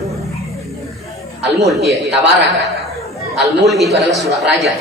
Al-Mulk Tabarak. Al-Mulk itu adalah surah raja.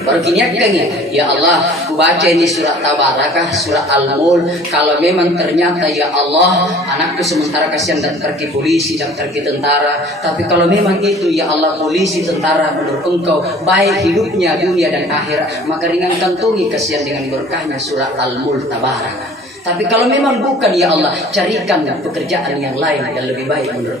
Baru kiniakan ya Allah, ku baca ini surat Tabarakah, surat Al-Mulk. Kalau memang ternyata ya Allah, anakku sementara kasihan daftar ke polisi, daftar ke tentara. Tapi kalau memang itu ya Allah, polisi, tentara menurut Engkau baik hidupnya dunia dan akhirat, maka ringankan kantongi kasihan dengan berkahnya surat Al-Mulk Tabarakah. Tapi kalau memang bukan ya Allah, carikan pekerjaan yang lain yang lebih baik menurut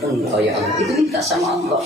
Engkau ya Allah. Itu minta sama Allah.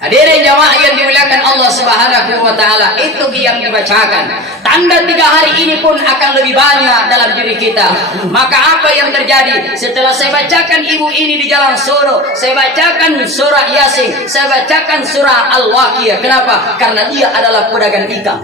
Hadirin jamaah yang dimuliakan Allah Subhanahu wa taala, itu yang dibacakan. Tanda 3 hari ini pun akan lebih banyak dalam diri kita. Maka apa yang terjadi? Setelah saya bacakan ibu ini di jalan Solo, saya bacakan surah Yasin, saya bacakan surah Al-Waqiah. Kenapa? Karena dia adalah pedagang ikan.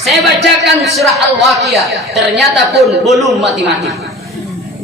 Saya bacakan surah Al-Waqiah, ternyata pun belum mati-mati.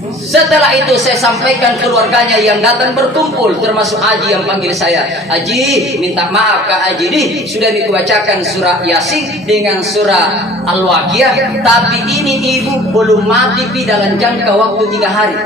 Setelah itu saya sampaikan keluarganya yang datang berkumpul, termasuk Haji yang panggil saya, Haji minta maaf Kak Haji nih, sudah dibacakan surah Yasin dengan surah Al-Waqiah, tapi ini ibu belum mati dalam jangka waktu 3 hari.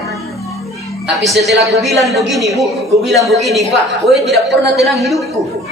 Tapi setelah ku bilang begini Bu, ku bilang begini Pak, tidak pernah tenang hidupku.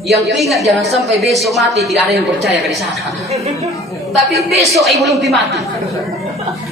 Yang ingat jangan sampai besok mati, tidak ada yang percaya di sana. Tapi besok ibu belum mati.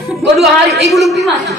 Kau 2 hari ibu belum mati.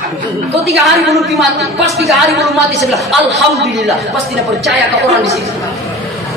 Kau 3 hari belum mati. Pas 3 hari belum mati saya bilang alhamdulillah. Pas tidak percaya ke orang di sini.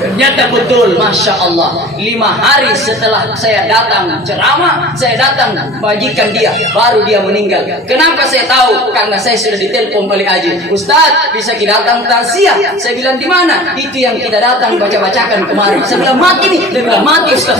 Ternyata betul, Masya Allah. 5 hari setelah saya datang ceramah, saya datang majikan dia, baru dia meninggal. Kenapa saya tahu? Karena saya sudah ditelepon oleh Haji, Ustaz bisa kita datang taziyah. Saya bilang di mana? Itu yang kita datang baca-bacakan kemarin. Saya bilang mati nih, dia bilang mati Ustaz.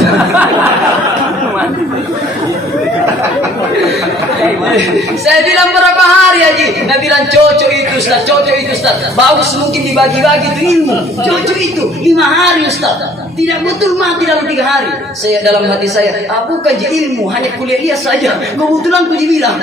Saya bilang berapa hari Haji? Dia bilang cocok itu Ustaz, cocok itu Ustaz. Bagus mungkin dibagi-bagi itu ilmu. Cocok itu 5 hari Ustaz. Tidak betul mati dalam 3 hari. Saya dalam hati saya, bukan ilmu, hanya kuliah dia saja. Kebetulan ku bilang.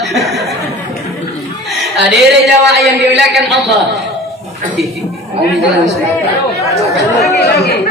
Hadirin jamaah yang dimuliakan Allah.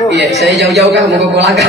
Iya, saya jauh-jauh kan mau ke Kolaka.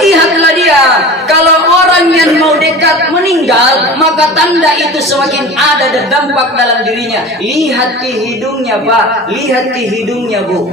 Lihatlah dia. Kalau orang yang mau dekat meninggal, maka tanda itu semakin ada berdampak dalam dirinya. Lihat ke hidungnya, Pak. Lihat ke hidungnya, Bu.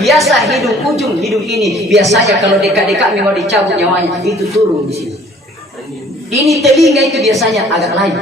Biasa ujung hidung ini biasanya kalau dekat-dekat memang dicabut nyawanya, itu turun di sini. Ini telinga itu biasanya agak lain.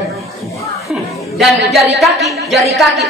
Dan jari kaki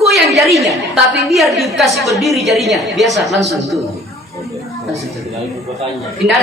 goyang jarinya, tapi biar dikasih berdiri jarinya, biasa langsung turun.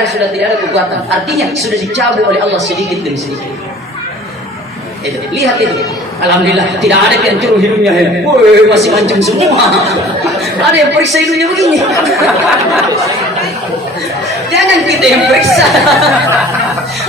Sudah tidak ada kekuatan. Artinya sudah dicabut oleh Allah sedikit demi sedikit. Lihat itu. Alhamdulillah tidak ada yang turun hidungnya. Masih mancung semua. Ada yang periksa hidungnya begini. Jangan kita yang periksa.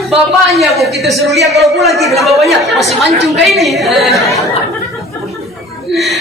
Bapaknya, Bu, kita suruh lihat kalau pulang kita bilang bapaknya masih mancung kayak ini.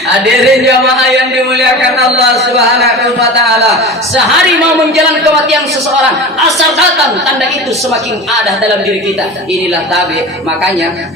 Hadirin jamaah yang dimuliakan Allah Subhanahu wa taala, sehari mau menjelang kematian seseorang, asal datang tanda itu semakin ada dalam diri kita. Inilah tabi. Makanya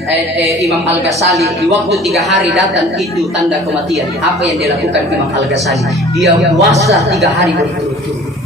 Imam Al-Ghazali di waktu 3 hari datang itu tanda kematian. Apa yang dilakukan Imam Al-Ghazali? Dia puasa 3 hari berturut-turut.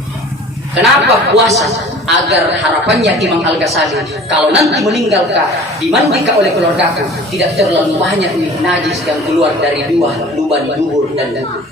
Kenapa puasa? Agar harapannya Imam Al-Ghazali, kalau nanti meninggalkah, dimandikan oleh keluargaku, tidak terlalu banyak nih najis yang keluar dari lubang dubur dan dubur.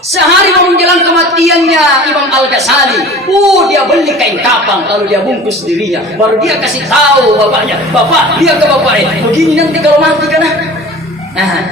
Sehari mau menjelang kematiannya Imam Al-Ghazali, dia beli kain kapang lalu dia bungkus dirinya, baru dia kasih tahu bapaknya, bapak, dia ke bapaknya, begini nanti kalau mati kan.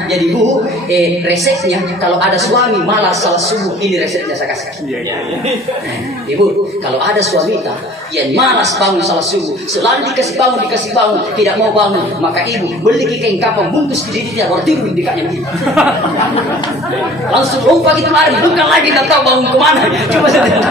Jadi Bu, resepnya kalau ada suami malas salat subuh, ini resepnya saya kasih. Ibu, kalau ada suami yang malas bangun salat subuh, selalu dikasih bangun, tidak mau bangun, maka ibu beli kain kapang bungkus di dirinya, baru tidur di dekatnya begitu. Langsung lompat itu lari, bukan lagi tak tahu bangun kemana. Coba saja.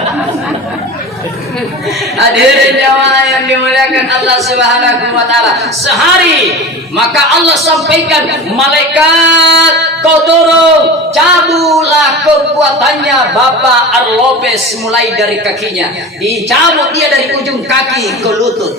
Hadirin jamaah yang dimuliakan Allah Subhanahu wa taala, sehari maka Allah sampaikan malaikat kau turun, cabutlah kekuatannya Bapak Arlopes mulai dari kakinya, dicabut dia dari ujung kaki ke lutut,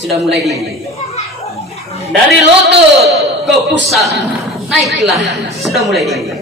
sudah mulai dingin. Dari lutut ke pusat naiklah, sudah mulai dingin.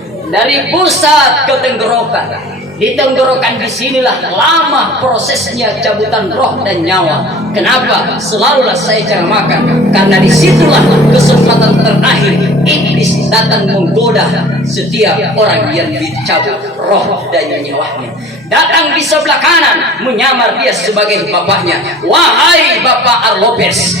Dari pusat ke tenggorokan, di tenggorokan disinilah lama prosesnya cabutan roh dan nyawa. Kenapa? Selalulah saya ceramakan, karena disitulah kesempatan terakhir iblis datang menggoda setiap orang yang dicabut roh dan nyawanya. Datang di sebelah kanan menyamar dia sebagai bapaknya. Wahai Bapak Arlopes,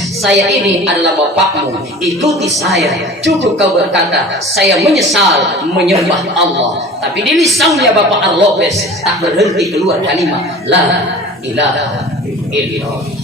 saya ini adalah bapakmu, ikuti saya. Cukup kau berkata, saya menyesal menyembah Allah. Tapi di lisannya Bapak Arlopes tak berhenti keluar kalimat la ilaha illallah.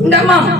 Tidak mampu.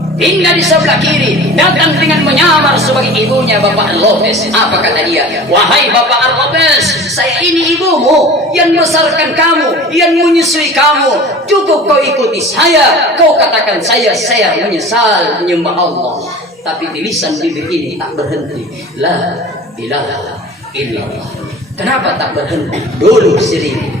Hingga di sebelah kiri datang dengan menyamar sebagai ibunya Bapak Arlopes. Apa kata dia? Wahai Bapak Arlopes, saya ini ibumu yang membesarkan kamu, yang menyusui kamu. Cukup kau ikuti saya. Kau katakan saya menyesal menyembah Allah. Tapi di lisan bibir ini tak berhenti la ilaha illallah. Kenapa tak berhenti? Dulu sering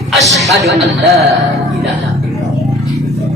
asyhadu an la ilaha illallah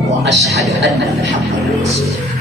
wa asyhadu anna Muhammadar Rasulullah.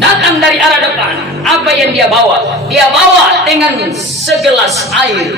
Datang dari arah depan, apa yang dia bawa? Dia bawa dengan segelas air.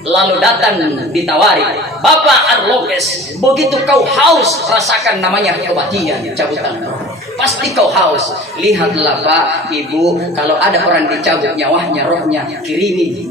Lalu datang ditawari, Bapak Arlopes, begitu kau haus, rasakan namanya kematian, cabutan roh. Pasti kau haus. Lihatlah Pak, Ibu, kalau ada orang dicabut nyawanya, rohnya, kirimin.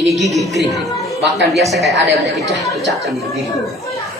Ini gigi kering, bahkan biasa kayak ada yang pecah-pecah di gigi.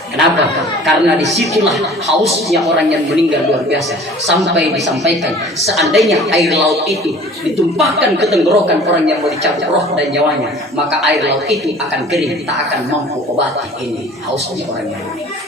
Kenapa? Karena disitulah hausnya orang yang meninggal luar biasa. Sampai disampaikan, seandainya air laut itu ditumpahkan ke tenggorokan orang yang mau dicabut roh dan nyawanya, maka air laut itu akan kering, tak akan mampu obati ini hausnya orang yang meninggal.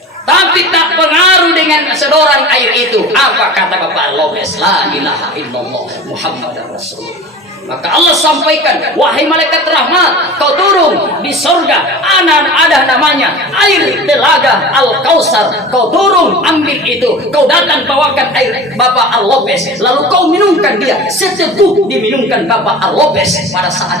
Tapi tak pengaruh dengan sedoran air itu. Apa kata Bapak Arlopes? La ilaha illallah Muhammadar Rasulullah. Maka Allah sampaikan, wahai malaikat rahmat, kau turun di surga, ada namanya air telaga Al-Kausar. Kau turun, ambil itu, kau datang bawakan air Bapak Arlopes, lalu kau minumkan dia. Seteguk diminumkan Bapak Arlopes. Pada saat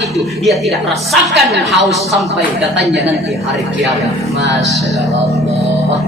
itu dia tidak rasakan haus sampai datangnya nanti hari kiamat. Masya Allah.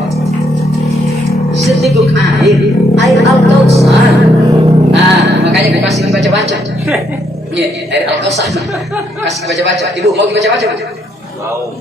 Seteguk air Al-Kausar. Makanya dikasih baca-baca. Iya, air Al-Kausar. Kasih baca-baca. Ibu mau baca-baca?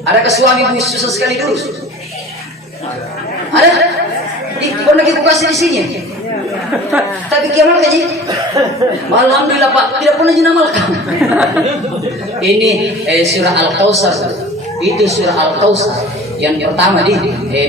Ada ke suami Bu susah sekali dulu. Ada? Pernah kita kasih di sini. Tapi kiamat kaji. Alhamdulillah Pak, tidak pernah dinamalkan. Ini surah Al-Kausar. Itu surah Al-Kausar. Yang pertama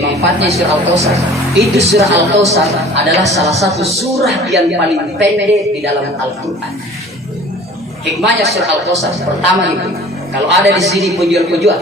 manfaatnya surah Al-Kausar. Itu surah Al-Kausar adalah salah satu surah yang paling pendek di dalam Al-Quran. Hikmahnya surah Al-Kausar pertama itu. Kalau ada di sini penjual-penjual,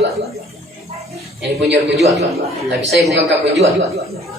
ini penjual-penjual, tapi saya bukan penjual,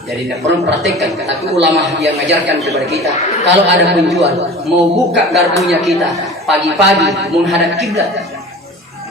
jadi tidak perlu praktekkan. Tapi ulama yang mengajarkan kepada kita, kalau ada penjual mau buka garpunya kita pagi-pagi menghadap kiblat,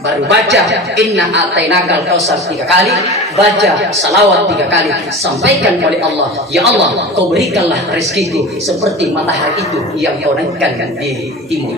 baru baca inna atainakal kausar 3 kali, baca salawat 3 kali, sampaikan kepada Allah, ya Allah, kau berikanlah rezekiku seperti matahari itu yang kau naikkan di timur.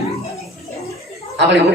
Apa lagi?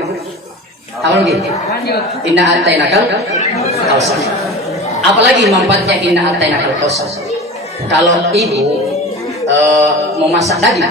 Apa lagi? Inna atainakal kausar. Apalagi manfaatnya inna atainakal kausar? Kalau ibu memasak daging,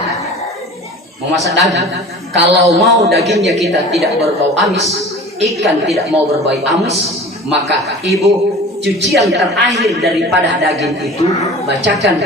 kalau mau dagingnya kita tidak berbau amis, ikan tidak mau berbau amis, maka ibu cucian terakhir daripada daging itu bacakan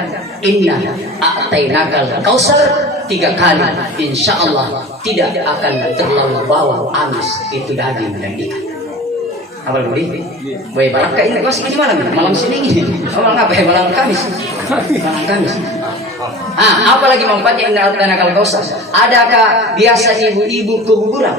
inna atainakal kausar 3 kali, insya Allah tidak akan terlalu bau amis itu daging dan ikan. Apa lagi? Baik, barangkah ini masih ini malam sini ini. Malam apa ya? Malam Kamis. Malam Kamis. Apalagi manfaatnya inna atainakal kausar? Adakah biasa ibu-ibu keguguran?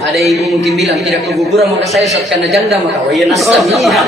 Ada ibu mungkin bilang tidak keguguran maka saya karena janda maka oh ya nasamiya.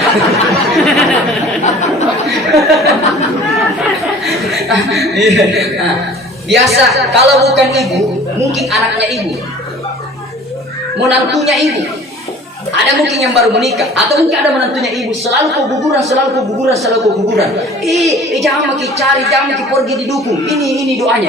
Biasa kalau bukan ibu mungkin anaknya ibu, menantunya ibu. Ada mungkin yang baru menikah atau mungkin ada menantunya ibu selalu keguguran. Jangan maki cari, jangan maki pergi didukung. Ini doanya.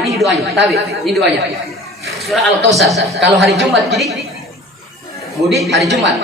Tapi ini doanya. Surah Al-Kausar. Kalau hari Jumat jadi Budi hari Jumat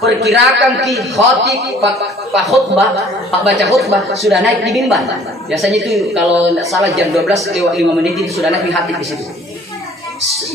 perkirakan ki khotib pak khutbah pak baca khutbah sudah naik di mimbar. Biasanya itu kalau tidak salah jam 12 lewat 5 menit itu sudah naik di khatib di situ.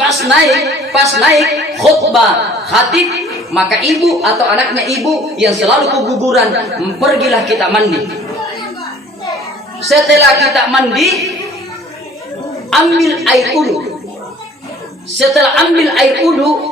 Pas naik khutbah khatib, maka ibu atau anaknya ibu yang selalu keguguran, pergilah kita mandi. Setelah kita mandi, ambil air wudu. Setelah ambil air wudu,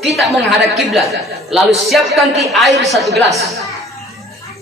kita menghadap kiblat. Lalu siapkan air 1 gelas.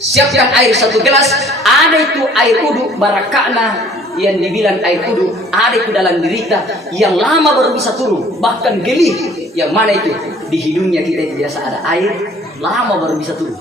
Siapkan air 1 gelas. Ada itu air wudu barakana yang dibilang air wudu. Ada itu dalam derita yang lama baru bisa turun. Bahkan geli. Yang mana itu? Di hidungnya kita itu biasa ada air. Lama baru bisa turun.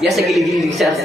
Biasa geli-geli bisa.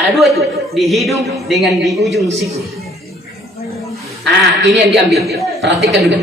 Ada 2 itu. Di hidung dengan di ujung siku. Ini yang diambil. Perhatikan dulu.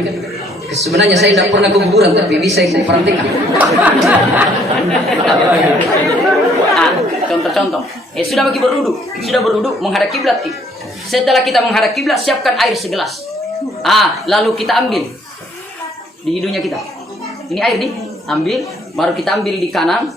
Sebenarnya saya tidak pernah keguguran, tapi bisa saya perhatikan. Contoh. Sudah bagi berwudu, menghadap kiblat. Setelah kita menghadap kiblat, siapkan air segelas. Lalu kita ambil di hidungnya kita. Ini air nih, ambil, baru kita ambil di kanan,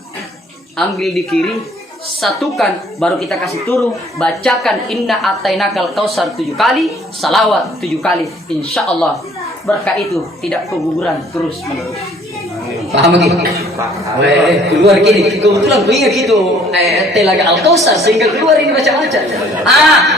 ambil di kiri. Satukan, baru kita kasih turun, bacakan inna atainakal kausar 7 kali, salawat 7 kali, insya Allah berkah itu tidak keguguran terus menerus. Paham lagi? Keluar gini, kebetulan gue ingat gitu telaga Al-Kausar sehingga keluar ini baca-baca.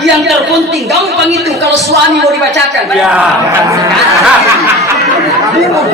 Yang terpenting gampang itu kalau suami mau dibacakan.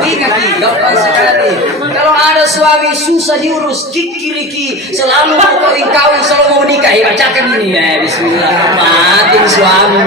Ingat gampang sekali. Kalau ada suami susah diurus, kikiriki, selalu mau kawin, selalu mau nikah, bacakan ini ya. Bismillah, matiin suami.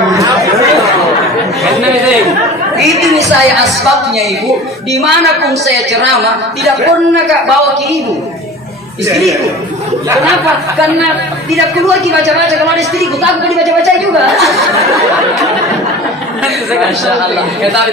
Itu nih saya asbabnya ibu. Dimanapun saya ceramah, tidak pernah bawa ke ibu, istriku. Kenapa? Karena tidak keluar ki baca-baca. Kalau ada istriku, takut dibaca-baca juga. Masya Allah. Tapi.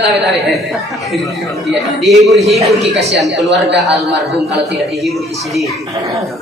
Dihibur ki kasihan keluarga almarhum kalau tidak dihibur sedih.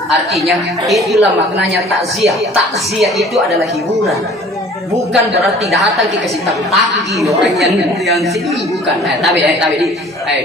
Artinya itulah maknanya takziah. Takziah itu adalah hiburan. Bukan berarti datang kita kasih taki orang yang sedih, bukan. Tapi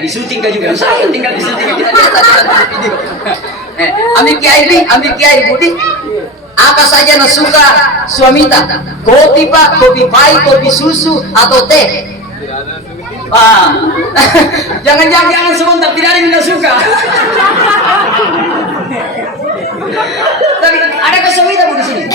di syuting juga. Saya tinggal di syuting kita lihat video. Ambil kiai Budi. Apa saja yang suka suami tak? Kopi pak, kopi pahit, kopi susu atau teh? Jangan sebentar, tidak ada yang tidak suka. Tapi adakah suami tak di sini?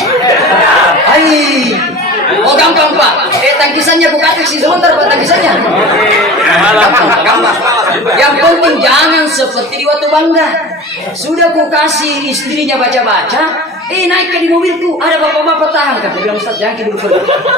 Oh gampang pak. Tangkisannya buka sih sebentar pak, tangkisannya. Gampang. Yang penting jangan seperti di waktu bangga. Sudah ku kasih istrinya baca-baca, naikkan di mobilku, ada bapak-bapak tahan kan. Dia bilang, Ustaz jangan dulu.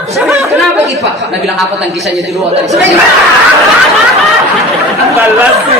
Saya bilang, kenapa gitu pak? Dia bilang, apa tangkisannya dulu tadi? Saya bilang, balasi.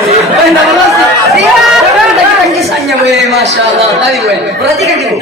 Iya, tangkisannya masya Allah. Tadi perhatikan dulu.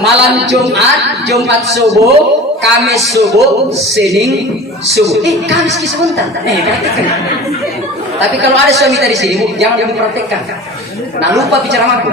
Malam Jumat subuh, Kamis subuh, Senin subuh. Kamis sebentar. Perhatikan. Tapi kalau ada suami tadi sini, jangan dipraktekkan. Nah lupa bicara sama aku.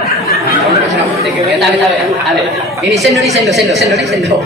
Ini sendok.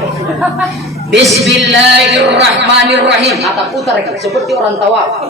Bismillahirrahmanirrahim. Atau putar seperti orang tawaf.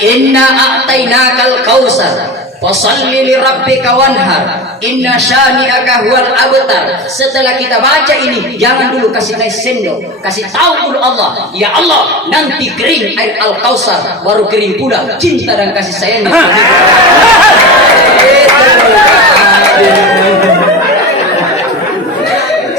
Inna a'tainakal kausar. Fasalli li rabbika wanhar. Inna syani'aka huwal abtar. Setelah kita baca ini, jangan dulu kasih sendok, kasih tahu dulu Allah. Ya Allah, nanti kering air al-kausar, baru kering pula cinta dan kasih sayangnya.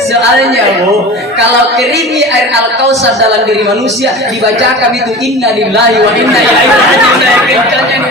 Soalnya Bu, kalau keringnya air al-kausar dalam diri manusia, dibacakan itu inna lillahi wa inna ilaihi raji'un.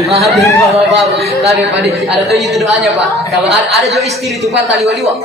Maaf bapak, tapi ada tuh itu doanya pak. Kalau ada juga istri itu kan tali waliwa.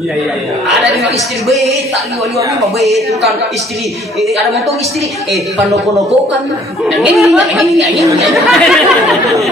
Iya. Ada juga istri tak liwa-liwa memang itu kan istri. Ada montong istri panoko-nokokan. Ini.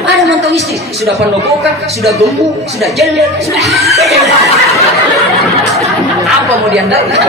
Ada montong istri sudah panokokan, sudah gemuk, sudah jelek, sudah. Apa mau diandalkan?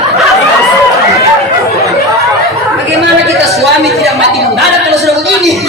Bagaimana kita suami tidak mati mendadak kalau sudah begini?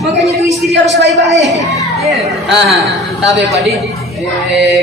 Makanya itu istri harus baik-baik. Tapi Pak Di,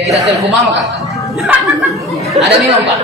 kita telepon mama kak. Ada memang Pak.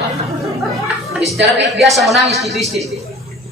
Istri biasa menangis itu istri.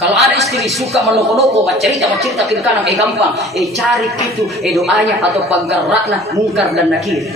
Kalau ada istri suka menoko-noko, cerita kiri kanan, gampang. Cari itu, doanya atau penggerakna mungkar dan nakir.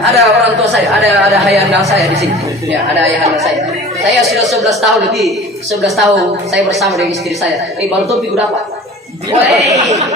Ada orang tua saya, ada ayahanda saya di sini. Ya, ada ayahanda saya. Saya sudah 11 tahun lebih, 11 tahun saya bersama dengan istri saya. Baru topik udah apa?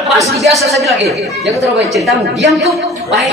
Pasti biasa saya bilang, jangan terlalu banyak ceritamu. Diam tuh,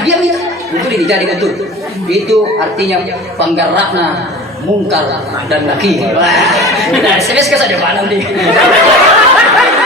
diam itu. Betul ini jadi betul. Itu artinya penggerakna mungkar dan nakir. Nah, SMS saja Pak nanti.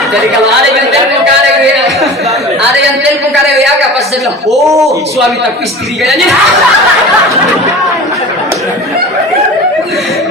Jadi kalau ada yang telepon karya WA, pasti saya bilang, oh suami tak istri kayaknya.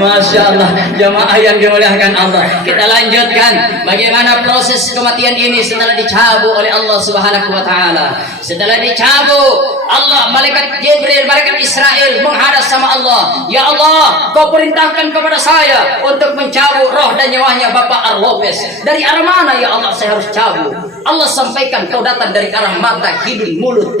Masya Allah, jamaah yang dimuliakan Allah. Kita lanjutkan bagaimana proses kematian ini setelah dicabut oleh Allah Subhanahu wa taala. Setelah dicabut, Allah, malaikat Jibril, malaikat Israel menghadap sama Allah. Ya Allah, kau perintahkan kepada saya untuk mencabut roh dan nyawanya Bapak Arlopes. Dari arah mana ya Allah saya harus cabut? Allah sampaikan kau datang dari arah mata, hidung, mulut,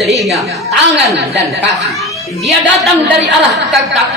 telinga, tangan dan kaki. Dia datang dari arah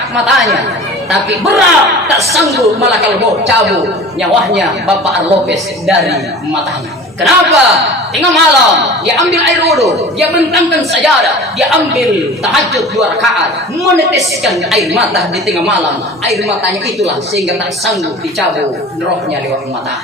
matanya. Tapi berat tak sanggup malah kalau mau cabut nyawanya Bapak Arlopes dari matanya. Kenapa? Tengah malam dia ambil air wudhu, dia bentangkan sajadah, dia ambil tahajud 2 rakaat, meneteskan air mata di tengah malam. Air matanya itulah sehingga tak sanggup dicabut rohnya lewat mata.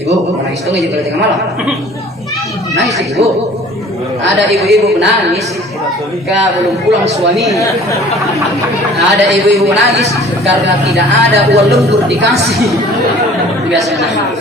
Ibu menangis tuh di tengah malam. Nangis ibu. Ada ibu-ibu menangis karena belum pulang suami. Ada ibu-ibu menangis karena tidak ada uang lembur dikasih. Biasa menangis.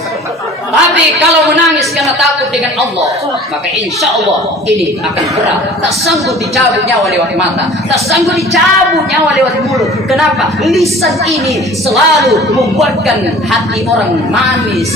Tapi kalau menangis karena takut dengan Allah, maka insya Allah ini akan berat. Tak sanggup dicabut nyawa lewat mata, tak sanggup dicabut nyawa lewat mulut. Kenapa? Lisan ini selalu membuatkan hati orang manis,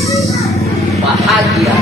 bahagia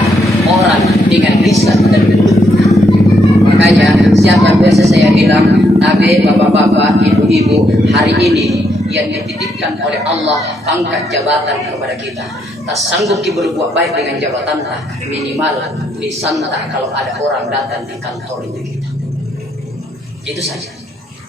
orang dengan lisan dan mulut. Makanya siapa biasa saya bilang, Nabi, bapak-bapak, ibu-ibu, hari ini yang dititipkan oleh Allah pangkat jabatan kepada kita. Tak sanggup berbuat baik dengan jabatan tak, minimal lisan tak kalau ada orang datang di kantor itu kita. Itu saja.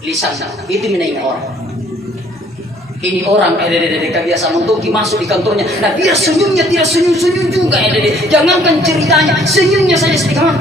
Lisan tak, itu menanya orang. Ini orang biasa mentoki masuk di kantornya. Nah biar senyumnya tidak senyum-senyum juga jangankan ceritanya, senyumnya saja sedikit.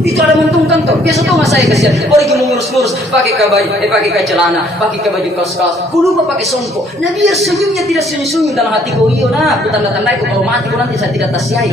Itu ada mentung kantor. Biasa tuh mas saya kasihan. Oh lagi mau ngurus-ngurus, pakai baju, pakai celana, pakai baju kaos-kaos. Ku lupa pakai sompo. Nah biar senyumnya tidak senyum-senyum dalam hatiku. Iyo nah, aku tanda-tandai kalau mati nanti saya tidak tasiai.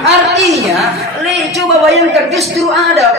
Artinya, coba bayangkan justru ada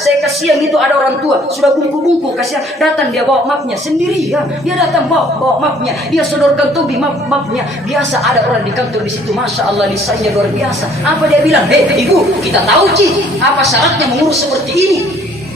saya kasihan itu ada orang tua sudah bungku-bungku kasihan datang dia bawa mapnya sendiri ya dia datang bawa mapnya dia sodorkan tobi mapnya biasa ada orang di kantor di situ masya Allah lisannya luar biasa apa dia bilang ibu kita tahu Ci apa syaratnya mengurus seperti ini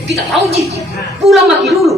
kita tahu Ci pulang maki dulu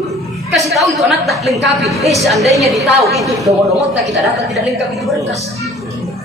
kasih tahu itu anak tak lengkapi seandainya ditahu itu domot-domot kita datang tidak lengkap itu berkas.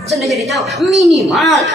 Seandainya dia tahu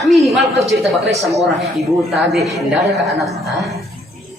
minimal kau cerita bakai sama orang ibu tadi tidak ada ke anak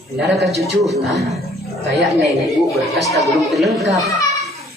tidak ada ke cucu kayaknya ini ibu berkas tak belum terlengkap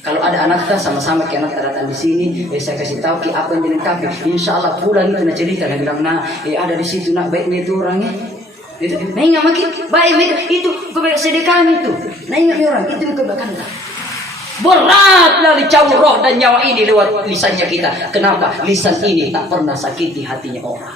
kalau ada anak sama-sama ke anak datang di sini saya kasih tahu ki apa yang dilengkapi insya Allah pulang itu nak cerita dia bilang ada di situ nak baiknya itu orangnya itu ingat makin baik itu kebaik sedekah itu ingat orang itu kebelakang beratlah dicabut roh dan nyawa ini lewat lisannya kita. Kenapa? Lisan ini tak pernah sakiti hatinya orang.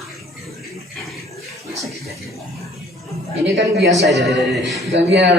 Ini kan biasa kan biar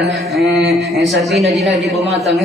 sapi najina di pematang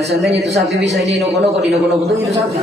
seandainya itu sapi bisa di noko-noko itu sapi.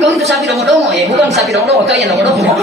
Kau itu sapi dongo-dongo bukan sapi dongo-dongo kau yang dongo-dongo.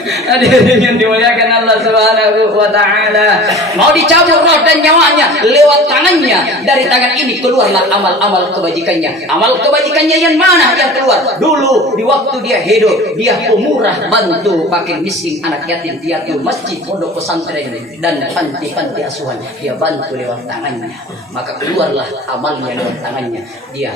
Hadirin yang dimuliakan Allah Subhanahu wa taala. Mau dicabut roh dan nyawanya lewat tangannya. Dari tangan ini keluarlah amal-amal kebajikannya. Amal kebajikannya yang mana yang keluar? Dulu di waktu dia hidup, dia pemurah bantu pakai miskin anak yatim piatu masjid pondok pesantren dan panti-panti asuhan. Dia bantu lewat tangannya. Maka keluarlah amalnya lewat tangannya. Dia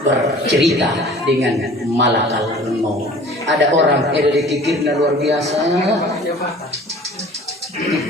bercerita dengan malakal maut. Ada orang dikikirnya luar biasa.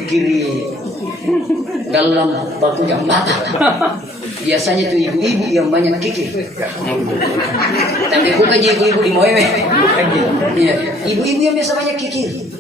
Kiri dalam baku jambatan. Biasanya itu ibu-ibu yang banyak kikir. Tapi bukan ibu-ibu di Moeme. Iya, ibu-ibu yang biasa banyak kikir.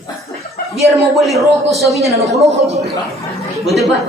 Biar mau beli rokok suaminya nonok-nonok. Betul Pak?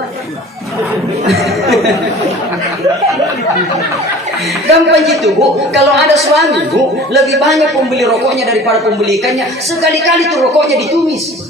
Gampang gitu Bu. Kalau ada suami Bu, lebih banyak pembeli rokoknya daripada pembeli ikannya. Sekali-kali tuh rokoknya ditumis.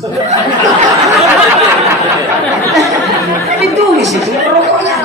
Ditumis itu rokoknya.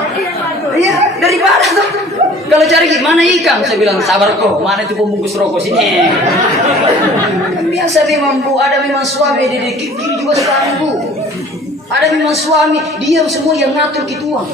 Iya, daripada tuh. Kalau cari gimana ikan, saya bilang sabar kok. Mana itu pembungkus rokok sini? Biasa memang Bu, ada memang suami di kiri juga sekarang Bu. Ada memang suami, dia semua yang ngatur gituan.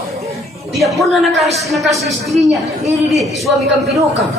Tidak pernah nakasih istrinya. Ini deh, suami kampilokan.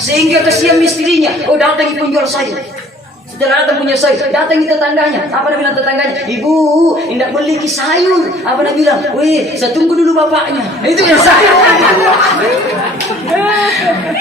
Sehingga kesian istrinya. Oh datangi penjual saya. Setelah datang punya saya, datangi tetangganya. Apa dia bilang tetangganya? Ibu, hendak beli sayur. Apa dia bilang? Weh, saya tunggu dulu bapaknya. Itu yang saya.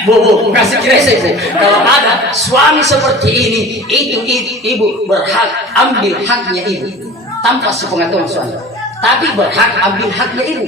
Bu, kasih kira saya Bu. Kalau ada suami seperti ini, itu ibu berhak ambil haknya ibu tanpa sepengetahuan suami. Tapi berhak ambil haknya ibu.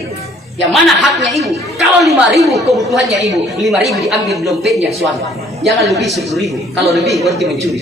Yang mana haknya ibu? Kalau 5.000 kebutuhannya ibu, 5.000 diambil dompetnya suami. Jangan lebih 10.000. Kalau lebih berarti mencuri.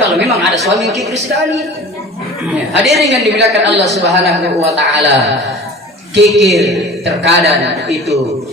Kalau memang ada suami yang kikir sekali. Hadirin yang dimuliakan Allah Subhanahu wa taala. Kikir terkadang itu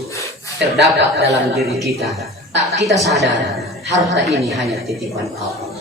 terdapat dalam diri kita. Tak kita sadar harta ini hanya titipan Allah.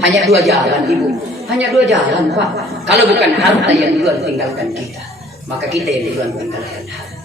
Hanya 2 jalan ibu. Hanya 2 jalan Pak. Kalau bukan harta yang duluan tinggalkan kita, maka kita yang duluan tinggalkan harta.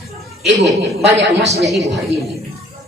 Ibu banyak emasnya ibu hari ini.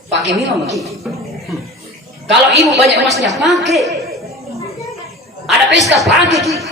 Pakai minum kita. Kalau ibu banyak emasnya pakai. Ada pesta pakai kita.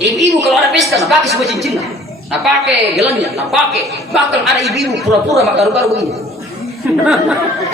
Ibu kalau ada pesta nah pakai semua cincinnya. Nah pakai gelannya, nah pakai. Bahkan ada ibu pura-pura mak garu-garu begini.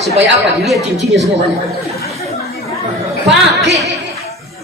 Supaya apa? Dilihat cincinnya semua banyak. Pakai.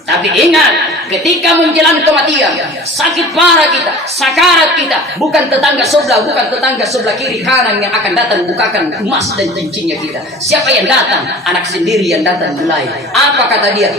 Tapi ingat, ketika menjelang kematian, sakit parah kita, sakarat kita, bukan tetangga sebelah kiri kanan yang akan datang bukakan emas dan cincinnya kita. Siapa yang datang? Anak sendiri yang datang mulai. Apa kata dia?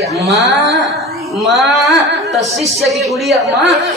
Tasisya ki kuliah,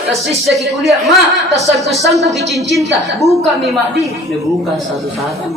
tasisya ki kuliah, tasangku ki cincinta. Buka mimadi, buka satu-satu.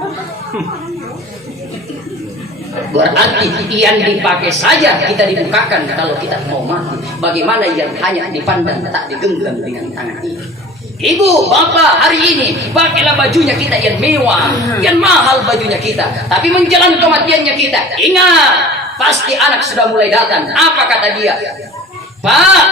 Berarti yang dipakai saja kita dibukakan kalau kita mau mati. Bagaimana yang hanya dipandang tak digenggam dengan tangan ini? Ibu, bapak, hari ini pakailah bajunya kita yang mewah, yang mahal bajunya kita. Tapi menjelang kematiannya kita, ingat, pasti anak sudah mulai datang. Apa kata dia? Pak,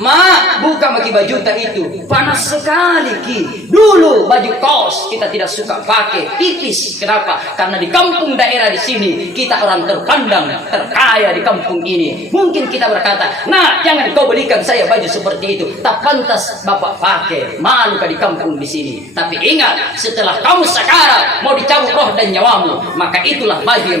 Ma, buka maki baju itu. Panas sekali Ki. Dulu baju kaos kita tidak suka pakai, tipis. Kenapa? Karena di kampung daerah di sini kita orang terpandang, terkaya di kampung ini. Mungkin kita berkata, nah jangan kau belikan saya baju seperti itu. Tak pantas bapak pakai. Malu di kampung di sini. Tapi ingat, setelah kamu sekarat mau dicabut roh dan nyawamu, maka itulah baju yang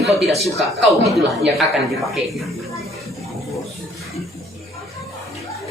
kau tidak suka. Kau itulah yang akan dipakai.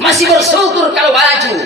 Masih bersyukur kalau baju.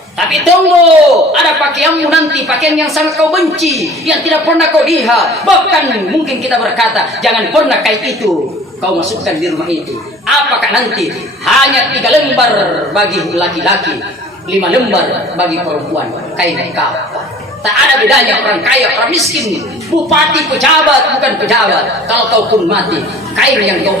Tapi tunggu, ada pakaianmu nanti, pakaian yang sangat kau benci, yang tidak pernah kau lihat. Bahkan mungkin kita berkata, jangan pernah kain itu kau masukkan di rumah itu. Apakah nanti hanya 3 lembar bagi laki-laki, 5 lembar bagi perempuan, kain kapan? Tak ada bedanya orang kaya, orang miskin, bupati, pejabat, bukan pejabat. Kalau kau pun mati, kain yang kau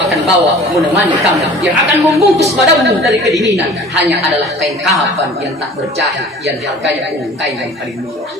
akan bawa menemani kamu, yang akan membungkus badanmu dari kedinginan, hanya adalah kain kapan yang tak berjahit, yang harganya pun kain yang paling murah.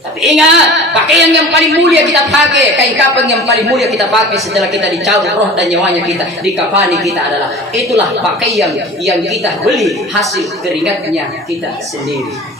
Tapi ingat, pakaian yang paling mulia kita pakai, kain kapan yang paling mulia kita pakai setelah kita dicabut roh dan nyawanya kita, dikafani kita adalah, itulah pakaian yang kita beli hasil keringatnya kita sendiri.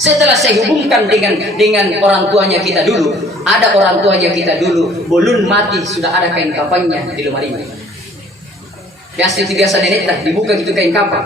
Setelah saya hubungkan dengan orang tuanya kita dulu, ada orang tuanya kita dulu, belum mati sudah ada kain kafannya di lemari. Biasa nenek dah dibuka gitu kain kafan.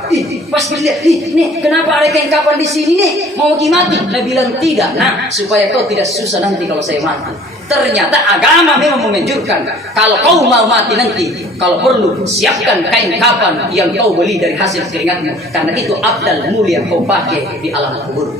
Pas dilihat, nih kenapa ada kain kafan di sini nih? Mau mati? Nah bilang tidak. Nah supaya kau tidak susah nanti kalau saya mati. Ternyata agama memang menganjurkan kalau kau mau mati nanti, kalau perlu siapkan kain kafan yang kau beli dari hasil keringatmu, karena itu abdal mulia kau pakai di alam kubur.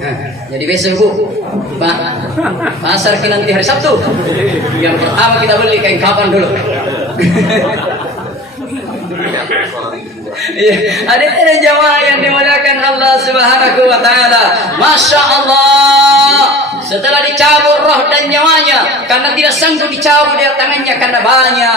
Nah, jadi besok Bu, Pak, pasar nanti hari Sabtu. Yang pertama kita beli kain kapan dulu. Iya, ada jamaah yang dimuliakan Allah Subhanahu wa taala. Masya Allah. Setelah dicabut roh dan nyawanya, karena tidak sanggup dicabut dia tangannya karena banyak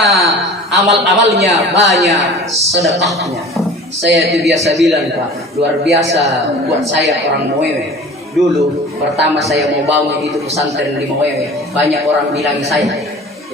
amal-amalnya, banyak sedekahnya. Saya itu biasa bilang Pak, luar biasa buat saya orang Moewe. Dulu pertama saya mau bangun itu pesantren di Moewe, banyak orang bilang saya,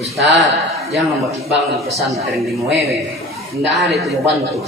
Ustaz, jangan bangun pesantren di Moewe, tidak ada itu mau bantu.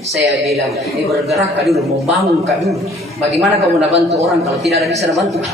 Saya bilang, ini bergerak dulu, mau bangun dulu. Bagaimana kamu nak bantu orang kalau tidak ada bisa bantu?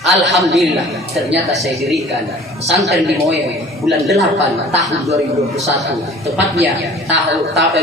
Alhamdulillah, ternyata saya dirikan pesantren di Moewe bulan 8 tahun 2021, tepatnya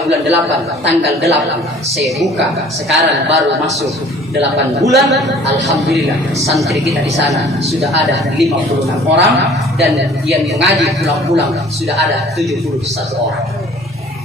bulan 8 tanggal 8 saya buka. Sekarang baru masuk 8 bulan. Alhamdulillah, santri kita di sana sudah ada 56 orang dan yang mengaji pulang-pulang sudah ada 71 orang.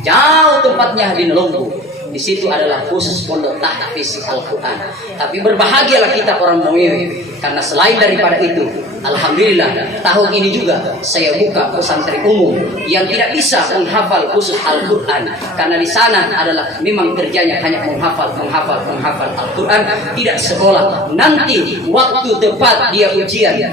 Jauh tempatnya di Nelombo. Di situ adalah khusus pondok tahfiz Al-Quran. Tapi berbahagialah kita orang Moewe, karena selain daripada itu, alhamdulillah tahun ini juga saya buka pesantren umum yang tidak bisa menghafal khusus Al-Quran, karena di sana adalah memang kerjanya hanya menghafal Al-Quran, tidak sekolah. Nanti waktu tepat dia ujian,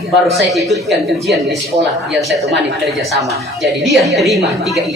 baru saya ikutkan ujian di sekolah yang saya temani kerjasama. Jadi dia terima 3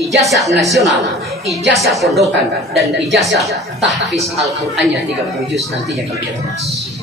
ijazah nasional, ijazah pondokan, dan ijazah tahfiz Al-Qur'annya 30 juz nantinya kalau dia lulus.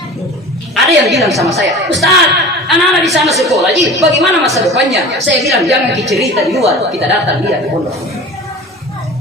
Ada yang bilang sama saya, Ustaz, anak-anak di sana sekolah, jadi bagaimana masa depannya? Saya bilang jangan cerita di luar, kita datang lihat di pondok.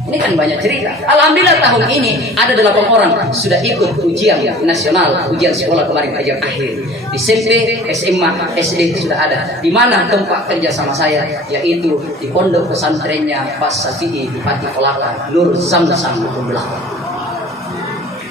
Ini kan banyak cerita. Alhamdulillah tahun ini ada 8 orang sudah ikut ujian nasional, ujian sekolah kemarin akhir. Di SMP, SMA, SD sudah ada. Di mana tempat kerja sama saya, yaitu di pondok pesantrennya Pak Safi'i di Pati Kolaka, Nur Zamzam 28.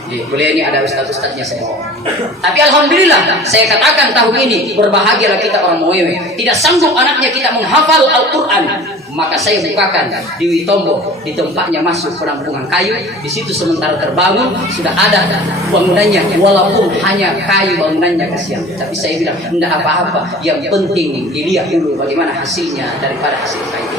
Di kuliah ini ada ustaz-ustaznya saya bawa. Tapi alhamdulillah saya katakan tahun ini berbahagialah kita orang Moewe. Tidak sanggup anaknya kita menghafal Al-Quran, maka saya bukakan di Witombo, di tempatnya masuk penampungan kayu. Di situ sementara terbangun sudah ada bangunannya, walaupun hanya kayu bangunannya kasihan. Tapi saya bilang tidak apa-apa, yang penting dilihat dulu bagaimana hasilnya daripada hasil kayu.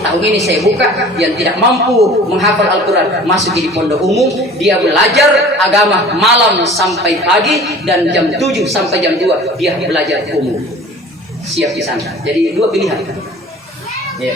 Tahun ini saya buka yang tidak mampu menghafal Al-Quran masuk di pondok umum, dia belajar agama malam sampai pagi, dan jam 7 sampai jam 2 dia belajar umum. siap di sana. Jadi dua pilihan. Ya,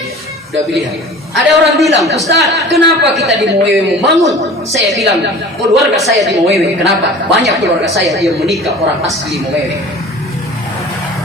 dua pilihan. Ada orang bilang, Ustaz, kenapa kita di Mowewe membangun? Saya bilang, keluarga saya di Mowewe. Kenapa? Banyak keluarga saya yang menikah orang asli Mowewe.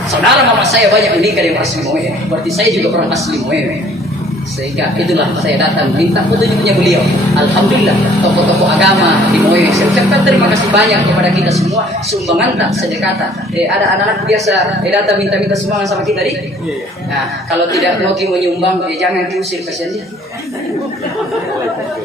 Saudara mama saya banyak menikah dari asli Mowewe. Berarti saya juga orang asli Mowewe. Sehingga itulah saya datang minta petunjuknya beliau. Alhamdulillah tokoh-tokoh agama di Mowewe. Saya ucapkan terima kasih banyak kepada kita semua. Sumbangan tak sedekata. Ada anak-anak biasa datang minta-minta sumbangan sama kita nih. Nah, kalau tidak mau menyumbang, jangan diusir, kasihan dia.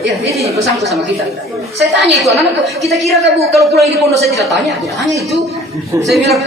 Ya, ini pesanku sama kita. Saya tanya itu anak-anak, kita kira kamu kalau pulang di pondok saya tidak tanya. Aku tanya itu. Saya bilang,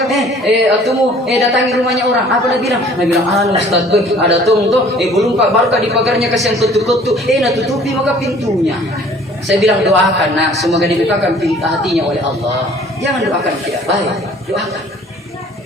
tunggu, datangi rumahnya orang. Apa dia bilang? Dia bilang, Ustaz, ada tunggu, belum Pak Barka di pagarnya kasihan ketuk-ketuk. Nah tutupi maka pintunya. Saya bilang doakan, nah semoga dibukakan pintu hatinya oleh Allah. Jangan doakan tidak baik, doakan.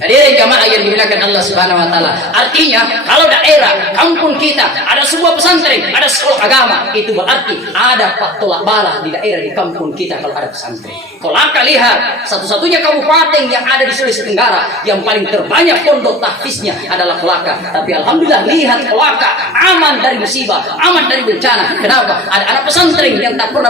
Hadirin jamaah yang dimuliakan Allah Subhanahu wa taala. Artinya, kalau daerah kampung kita ada sebuah pesantren, ada sekolah agama, itu berarti ada Pak Tolak Bala di daerah di kampung kita kalau ada pesantren. Kolaka lihat, satu-satunya kabupaten yang ada di Sulawesi Tenggara yang paling terbanyak pondok tahfiznya adalah Kolaka. Tapi alhamdulillah lihat Kolaka aman dari musibah, aman dari bencana. Kenapa? Ada anak pesantren yang tak pernah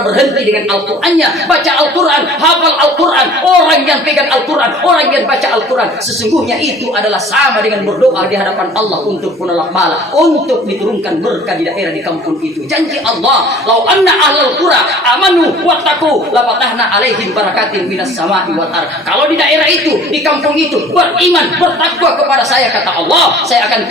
berhenti dengan Al-Qur'annya, baca Al-Qur'an, hafal Al-Qur'an, orang yang pegang Al-Qur'an, orang yang baca Al-Qur'an. Sesungguhnya itu adalah sama dengan berdoa di hadapan Allah untuk penolak bala, untuk diturunkan berkah di daerah di kampung itu. Janji Allah, "Lau anna ahlal qura amanu wattaqu la fatahna alaihim barakatin minas sama'i wal ardh." Kalau di daerah itu, di kampung itu beriman, bertakwa kepada saya, kata Allah, saya akan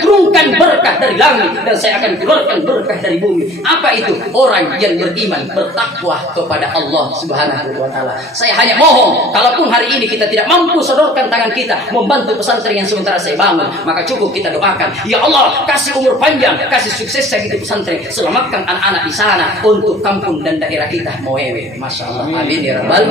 turunkan berkah dari langit dan saya akan keluarkan berkah dari bumi. Apa itu? Orang yang beriman, bertakwa kepada Allah Subhanahu wa taala. Saya hanya mohon, kalaupun hari ini kita tidak mampu sodorkan tangan kita membantu pesantren yang sementara saya bangun, maka cukup kita doakan, ya Allah, kasih umur panjang, kasih sukses di pesantren, selamatkan anak-anak di sana untuk kampung dan daerah kita Mowewe. Masya Allah, amin ya rabbal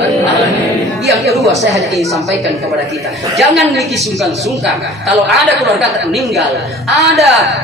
alamin. Yang kedua, saya hanya ingin sampaikan kepada kita, jangan mikir sungkan-sungkan. Kalau ada keluarga tak meninggal, ada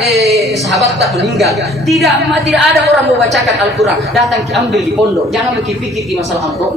sahabat tak meninggal, tidak ada orang membacakan Al-Quran, datang ambil di pondok, jangan pikir-pikir di masalah amplop.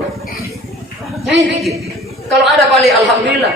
Jangan pikir. Kalau ada paling alhamdulillah.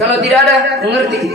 Kalau tidak ada, mengerti.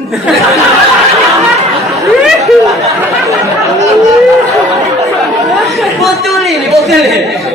Betul ini.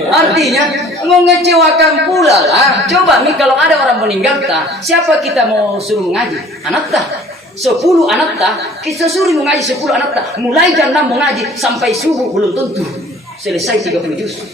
Artinya mengecewakan pula lah. Coba nih kalau ada orang meninggal tak, siapa kita mau suruh mengaji? Anak tak. 10 anak tak, kita suruh mengaji 10 anak tak. Mulai jam 6 mengaji sampai subuh belum tentu selesai 30 juz.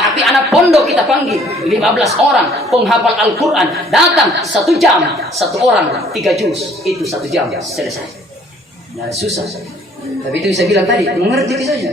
Tapi anak pondok kita panggil 15 orang penghafal Al-Quran, datang 1 jam, 1 orang 3 juz, itu 1 jam selesai. Nah, susah. Tapi itu saya bilang tadi, mengerti saja.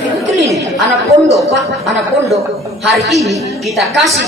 Itu ini anak pondok, Pak, anak pondok. Hari ini kita kasih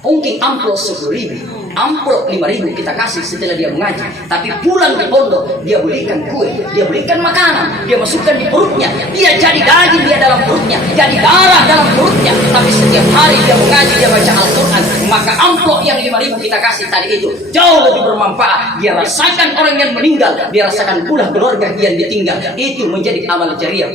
mungkin amplop 10.000. Amplop 5.000 kita kasih setelah dia mengaji. Tapi pulang di pondok, dia belikan kue, dia belikan makanan, dia masukkan di perutnya, dia jadi daging dia dalam perutnya, jadi darah dalam perutnya. Tapi setiap hari dia mengaji, dia baca Al-Quran, maka amplop yang 5.000 kita kasih tadi itu jauh lebih bermanfaat. Dia rasakan orang yang meninggal, dia rasakan pula keluarga yang ditinggal. Itu menjadi amal jariah,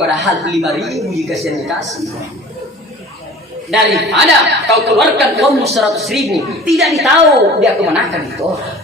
padahal 5.000 jika saya dikasih. Daripada kau keluarkan uangmu 100.000, tidak ditahu dia kemanakan itu orang.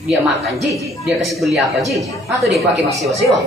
Dia makan ji, dia kasih beli apa ji, atau dia pakai mas sewa-sewa.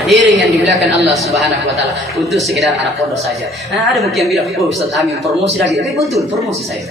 Hadirin yang dimuliakan Allah Subhanahu wa taala, untuk sekedar anak pondok saja. Nah, ada mungkin yang bilang, "Oh, Ustaz Amin promosi lagi." Tapi betul, promosi saya.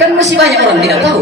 Kan masih banyak orang tidak tahu.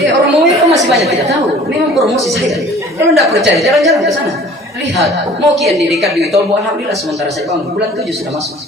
Ya, orang mau itu masih banyak tidak tahu. Memang promosi saya. Kalau tidak percaya, jalan-jalan ke sana. Lihat, mau kian di dekat di Tolbo, alhamdulillah sementara saya bangun bulan 7 sudah masuk.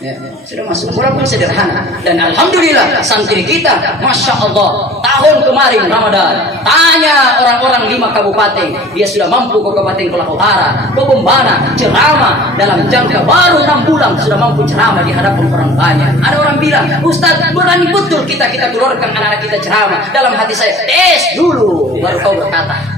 Ya, sudah masuk. Walaupun sederhana. Dan alhamdulillah santri kita, masya Allah, tahun kemarin Ramadan, tanya orang-orang 5 kabupaten, dia sudah mampu ke Kabupaten Kolaka Utara, ke Bombana, ceramah dalam jangka baru 6 bulan sudah mampu ceramah di hadapan orang banyak. Ada orang bilang, Ustaz, berani betul kita keluarkan anak-anak kita ceramah. Dalam hati saya, tes dulu baru kau berkata.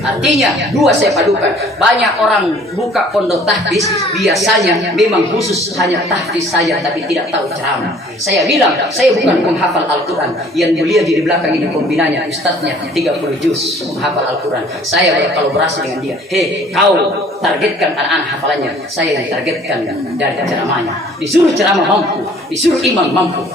Artinya dua saya padukan. Banyak orang buka pondok tahfiz biasanya memang khusus hanya tahfiz saja tapi tidak tahu ceramah. Saya bilang saya bukan penghafal Al-Quran. Yang mulia di belakang ini pembinanya, ustadznya 30 juz menghafal Al-Quran. Saya berkolaborasi dengan dia. Hei, kau targetkan anak-anak hafalannya, saya yang targetkan dari ceramahnya. Disuruh ceramah mampu, disuruh imam mampu.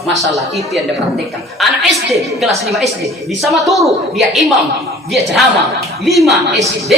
Masalah itu yang dipraktekkan. Anak SD kelas 5 SD di Samaturu dia imam, dia ceramah 5 SD.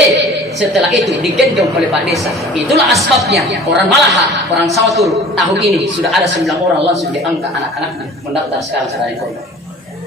Setelah itu digendong oleh Pak Desa. Itulah asbabnya orang Malaha, orang Samaturu tahun ini sudah ada 9 orang langsung diangkat anak-anaknya mendaftar sekarang dari pondok.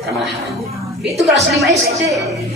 Malaha. Itu kelas 5 SD.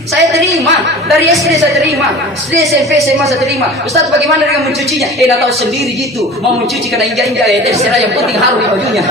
Saya terima. Dari SD saya terima. SD, SMP, SMA saya terima. Ustaz bagaimana dengan mencucinya? Nggak tahu sendiri gitu. Mau mencuci karena injak-injak ya terserah, yang penting harum di bajunya.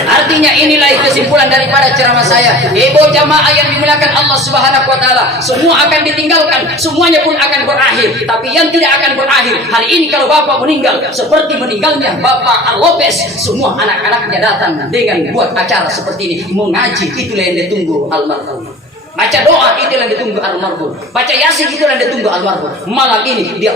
Artinya inilah kesimpulan daripada ceramah saya. Ibu jamaah yang dimuliakan Allah Subhanahu wa taala, semua akan ditinggalkan, semuanya pun akan berakhir. Tapi yang tidak akan berakhir, hari ini kalau Bapak meninggal seperti meninggalnya Bapak Lopez, semua anak-anaknya datang dengan buat acara seperti ini, mengaji, itulah yang ditunggu almarhum. Baca doa itulah yang ditunggu almarhum. Baca yasin itulah yang ditunggu almarhum. Malam ini dia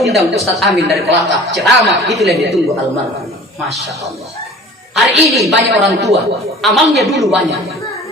undang Ustaz Amin dari Pelaka, ceramah itulah yang ditunggu almarhum. Masya Allah. Hari ini banyak orang tua, amalnya dulu banyak,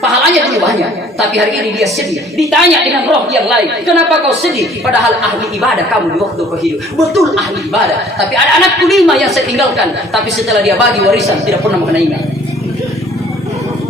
pahalanya dulu banyak, tapi hari ini dia sedih. Ditanya dengan roh yang lain, kenapa kau sedih? Padahal ahli ibadah kamu di waktu kau hidup. Betul ahli ibadah, tapi ada anakku 5 yang saya tinggalkan, tapi setelah dia bagi warisan tidak pernah mengenainya.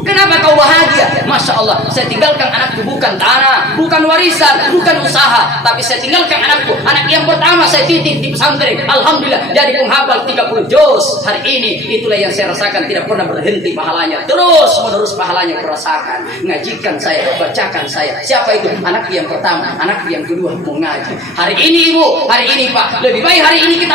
Kenapa kau bahagia? Masya Allah, saya tinggalkan anakku bukan tanah, bukan warisan, bukan usaha, tapi saya tinggalkan anakku. Anak yang pertama saya titip di pesantren, alhamdulillah jadi penghafal 30 juz. Hari ini itulah yang saya rasakan, tidak pernah berhenti pahalanya, terus menerus pahalanya kurasakan. Ngajikan saya, bacakan saya. Siapa itu? Anak yang pertama, anak yang kedua mengaji. Hari ini ibu, hari ini pak, lebih baik hari ini kita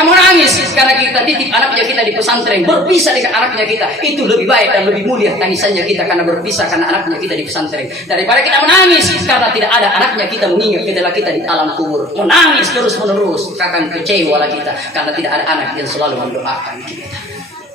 menangis karena kita titip anaknya kita di pesantren, berpisah dengan anaknya kita, itu lebih baik dan lebih mulia tangisannya kita karena berpisah karena anaknya kita di pesantren, daripada kita menangis karena tidak ada anaknya kita mengingat ketika kita di alam kubur, menangis terus menerus, akan kecewa kita karena tidak ada anak yang selalu mendoakan kita.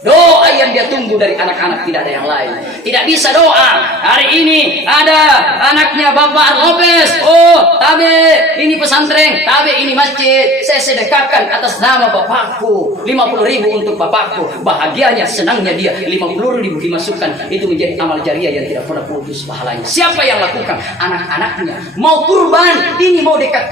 Doa yang dia tunggu dari anak-anak tidak ada yang lain. Tidak bisa doa. Hari ini ada anaknya Bapak Lopez. Oh, tabe ini pesantren, tabe ini masjid. Saya sedekahkan atas nama bapakku 50.000 untuk bapakku. Bahagianya, senangnya dia 50.000 dimasukkan. Itu menjadi amal jariah yang tidak pernah putus pahalanya. Siapa yang lakukan? Anak-anaknya. Mau kurban, ini mau dekat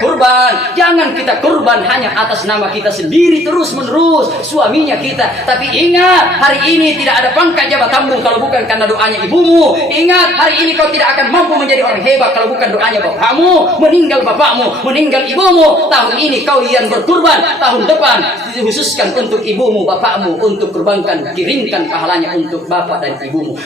kurban. Jangan kita kurban hanya atas nama kita sendiri terus menerus. Suaminya kita. Tapi ingat, hari ini tidak ada pangkat jabatanmu kalau bukan karena doanya ibumu. Ingat, hari ini kau tidak akan mampu menjadi orang hebat kalau bukan doanya bapakmu. Meninggal bapakmu, meninggal ibumu. Tahun ini kau yang berkurban, tahun depan dikhususkan untuk ibumu, bapakmu, untuk kurbankan, kirimkan pahalanya untuk bapak dan ibumu.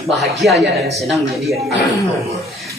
Bahagianya dan senangnya dia.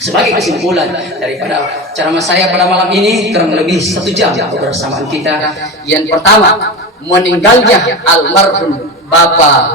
Sebagai kesimpulan daripada ceramah saya pada malam ini, kurang lebih 1 jam kebersamaan kita. Yang pertama, meninggalnya almarhum Bapak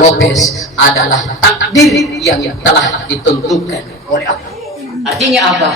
Lopez adalah takdir yang telah ditentukan oleh Allah. Artinya apa?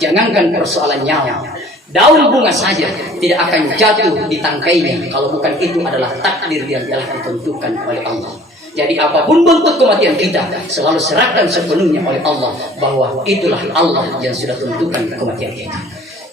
Jangankan persoalan nyawa, daun bunga saja tidak akan jatuh di tangkainya kalau bukan itu adalah takdir yang telah ditentukan oleh Allah. Jadi apapun bentuk kematian kita, selalu serahkan sepenuhnya oleh Allah, bahwa itulah Allah yang sudah tentukan kematian kita.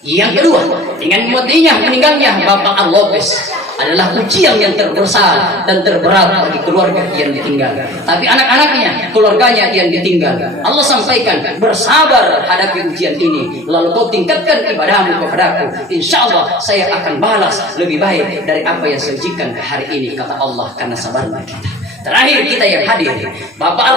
Yang kedua, dengan meninggalnya Bapak Lopez adalah ujian yang terbesar dan terberat bagi keluarga yang ditinggal. Tapi anak-anaknya, keluarganya yang ditinggal, Allah sampaikan, bersabar hadapi ujian ini, lalu kau tingkatkan ibadahmu kepadaku, insya Allah saya akan balas lebih baik dari apa yang saya ujikan hari ini, kata Allah, karena sabarnya kita. Terakhir kita yang hadir, Bapak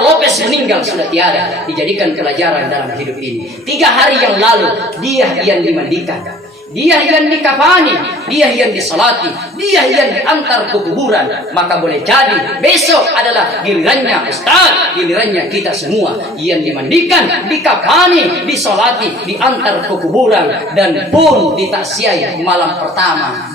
Lopez meninggal sudah tiada, dijadikan pelajaran dalam hidup ini. 3 hari yang lalu dia yang dimandikan, dia yang dikafani, dia yang disalati, dia yang diantar ke kuburan. Maka boleh jadi besok adalah gilirannya Ustaz, gilirannya kita semua yang dimandikan, dikafani, disalati, diantar ke kuburan, dan pun ditaksiai malam pertama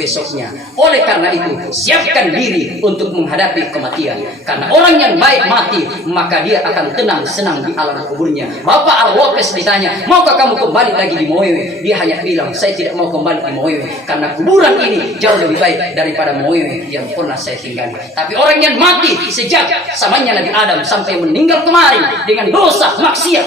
besoknya. Oleh karena itu, siapkan diri untuk menghadapi kematian. Karena orang yang baik mati, maka dia akan tenang senang di alam kuburnya. Bapak Lopez ditanya, maukah kamu kembali lagi di Moewe? Dia hanya bilang, saya tidak mau kembali ke Moewe, karena kuburan ini jauh lebih baik daripada Moewe yang pernah saya tinggali. Tapi orang yang mati sejak zamannya Nabi Adam sampai meninggal kemarin dengan dosa, maksiat,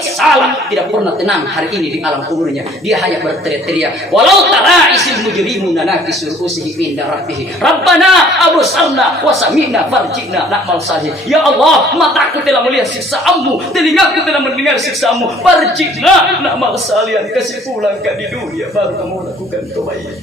salah, tidak pernah tenang hari ini di alam kuburnya. Dia hanya berteriak-teriak, walau tara isil mujrimuna nakisur usihi inda rabbih rabbana abusarna wasami'na farji'na na'mal salih. Ya Allah, mataku telah melihat siksaanmu, telingaku telah mendengar siksaanmu, farji'na na'mal salihan, kasih pulang ke di dunia baru kamu lakukan kebaikan.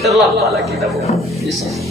Terlambatlah kita, Yesus.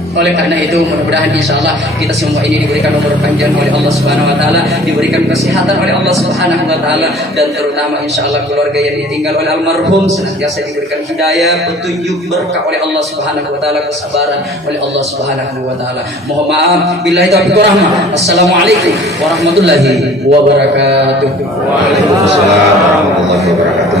Oleh karena itu, mudah-mudahan insyaallah kita semua ini diberikan umur panjang oleh Allah Subhanahu wa taala, diberikan kesehatan oleh Allah Subhanahu wa taala, dan terutama insyaallah keluarga yang ditinggal oleh almarhum senantiasa diberikan hidayah, petunjuk, berkah oleh Allah Subhanahu wa taala, kesabaran oleh Allah Subhanahu wa taala. Mohon maaf, billahi taufiq wal rahmah. Assalamualaikum warahmatullahi wabarakatuh. Waalaikumsalam warahmatullahi wabarakatuh.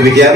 Demikian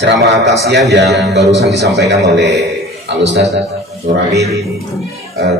ceramah taksiyah yang barusan disampaikan oleh Al-Ustaz Nur Amin.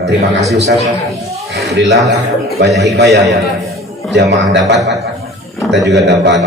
Terima kasih Ustaz. Alhamdulillah banyak hikmah yang jamaah dapat. Kita juga dapat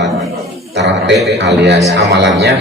taratib alias amalannya.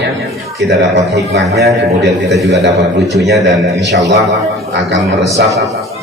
Kita dapat hikmahnya, kemudian kita juga dapat lucunya, dan insya Allah akan meresap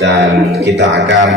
dan kita akan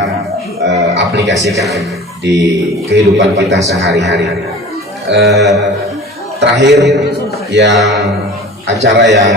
aplikasikan di kehidupan kita sehari-hari. Terakhir, yang acara yang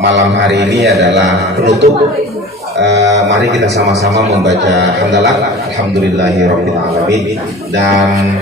malam hari ini adalah penutup. Mari kita sama-sama membaca hamdalah alhamdulillahirabbil alamin, dan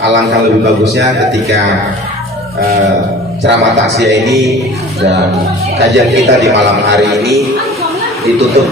alangkah lebih bagusnya ketika ceramah taksiyah ini dan kajian kita di malam hari ini ditutup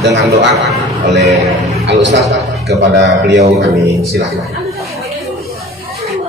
dengan doa oleh Al-Ustaz. Kepada beliau kami silakan.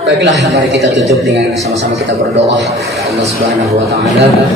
Baiklah, mari kita tutup dengan sama-sama kita berdoa Allah Subhanahu wa taala.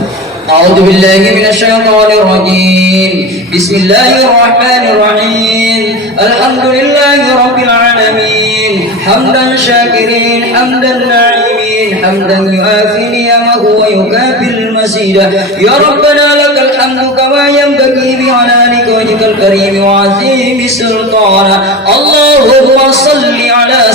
A'udzu billahi minasyaitonir rajim. Bismillahirrahmanirrahim. Alhamdulillahi rabbil alamin. Hamdan syakirin, hamdan na'imin, hamdan yu'afi ni'amahu wa yukabil masida. Ya Rabbana lakal hamdu kama yanbaghi bi 'alalika wajhikal karim wa 'azimi sultana. Allahumma salli ala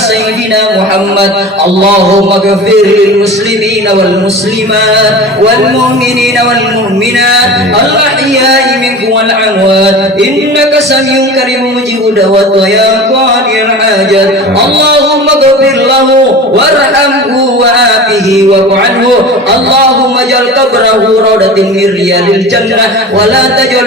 sayyidina Muhammad. Allahumma ghfir lil muslimina wal muslimat wal mu'minina wal mu'minat al ahya'i minkum wal amwat, innaka samiun karim mujibud da'wat wa ya qadil hajat. Allahumma ghfir lahu warhamhu wa afihi wa anhu. Allahumma jal qabrahu rawdatin min riyadil jannah wa la tajal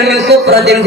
min khufratin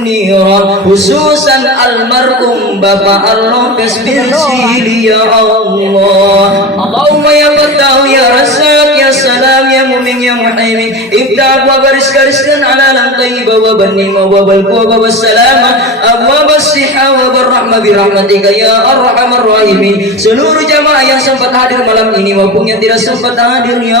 niran, khususan almarhum Bapak Al-Lopez bin Sili. Ya Allah, Allahumma ya Fattah ya Razzaq ya Salam ya Mu'min ya Muhaimin, ibda' abwab rizqan halalan tayyiban wa banima wa balqa wa salama abwab as-siha wa barrahmah bi rahmatika ya arhamar rahimin. Seluruh jamaah yang sempat hadir malam ini maupun yang tidak sempat hadir, ya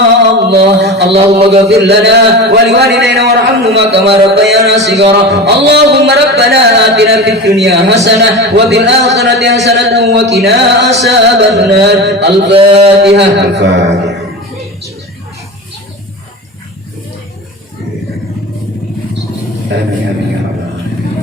Allah, Allahumma ghafir lana wa liwalidayna warhamhuma kama rabbayana shighara. Allahumma rabbana atina fid dunya hasanah wa fil akhirati hasanah wa qina azaban nar. Al-Fatihah. Al-Fatihah.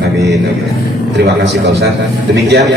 Amin. Terima kasih Pak Ustaz. Demikian,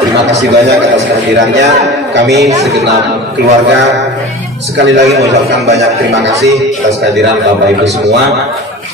terima kasih banyak atas kehadirannya. Kami segenap keluarga sekali lagi mengucapkan banyak terima kasih atas kehadiran Bapak Ibu semua.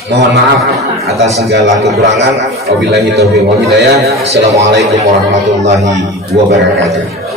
Mohon maaf atas segala kekurangan. Wabillahi taufiq wal hidayah. Assalamualaikum warahmatullahi wabarakatuh.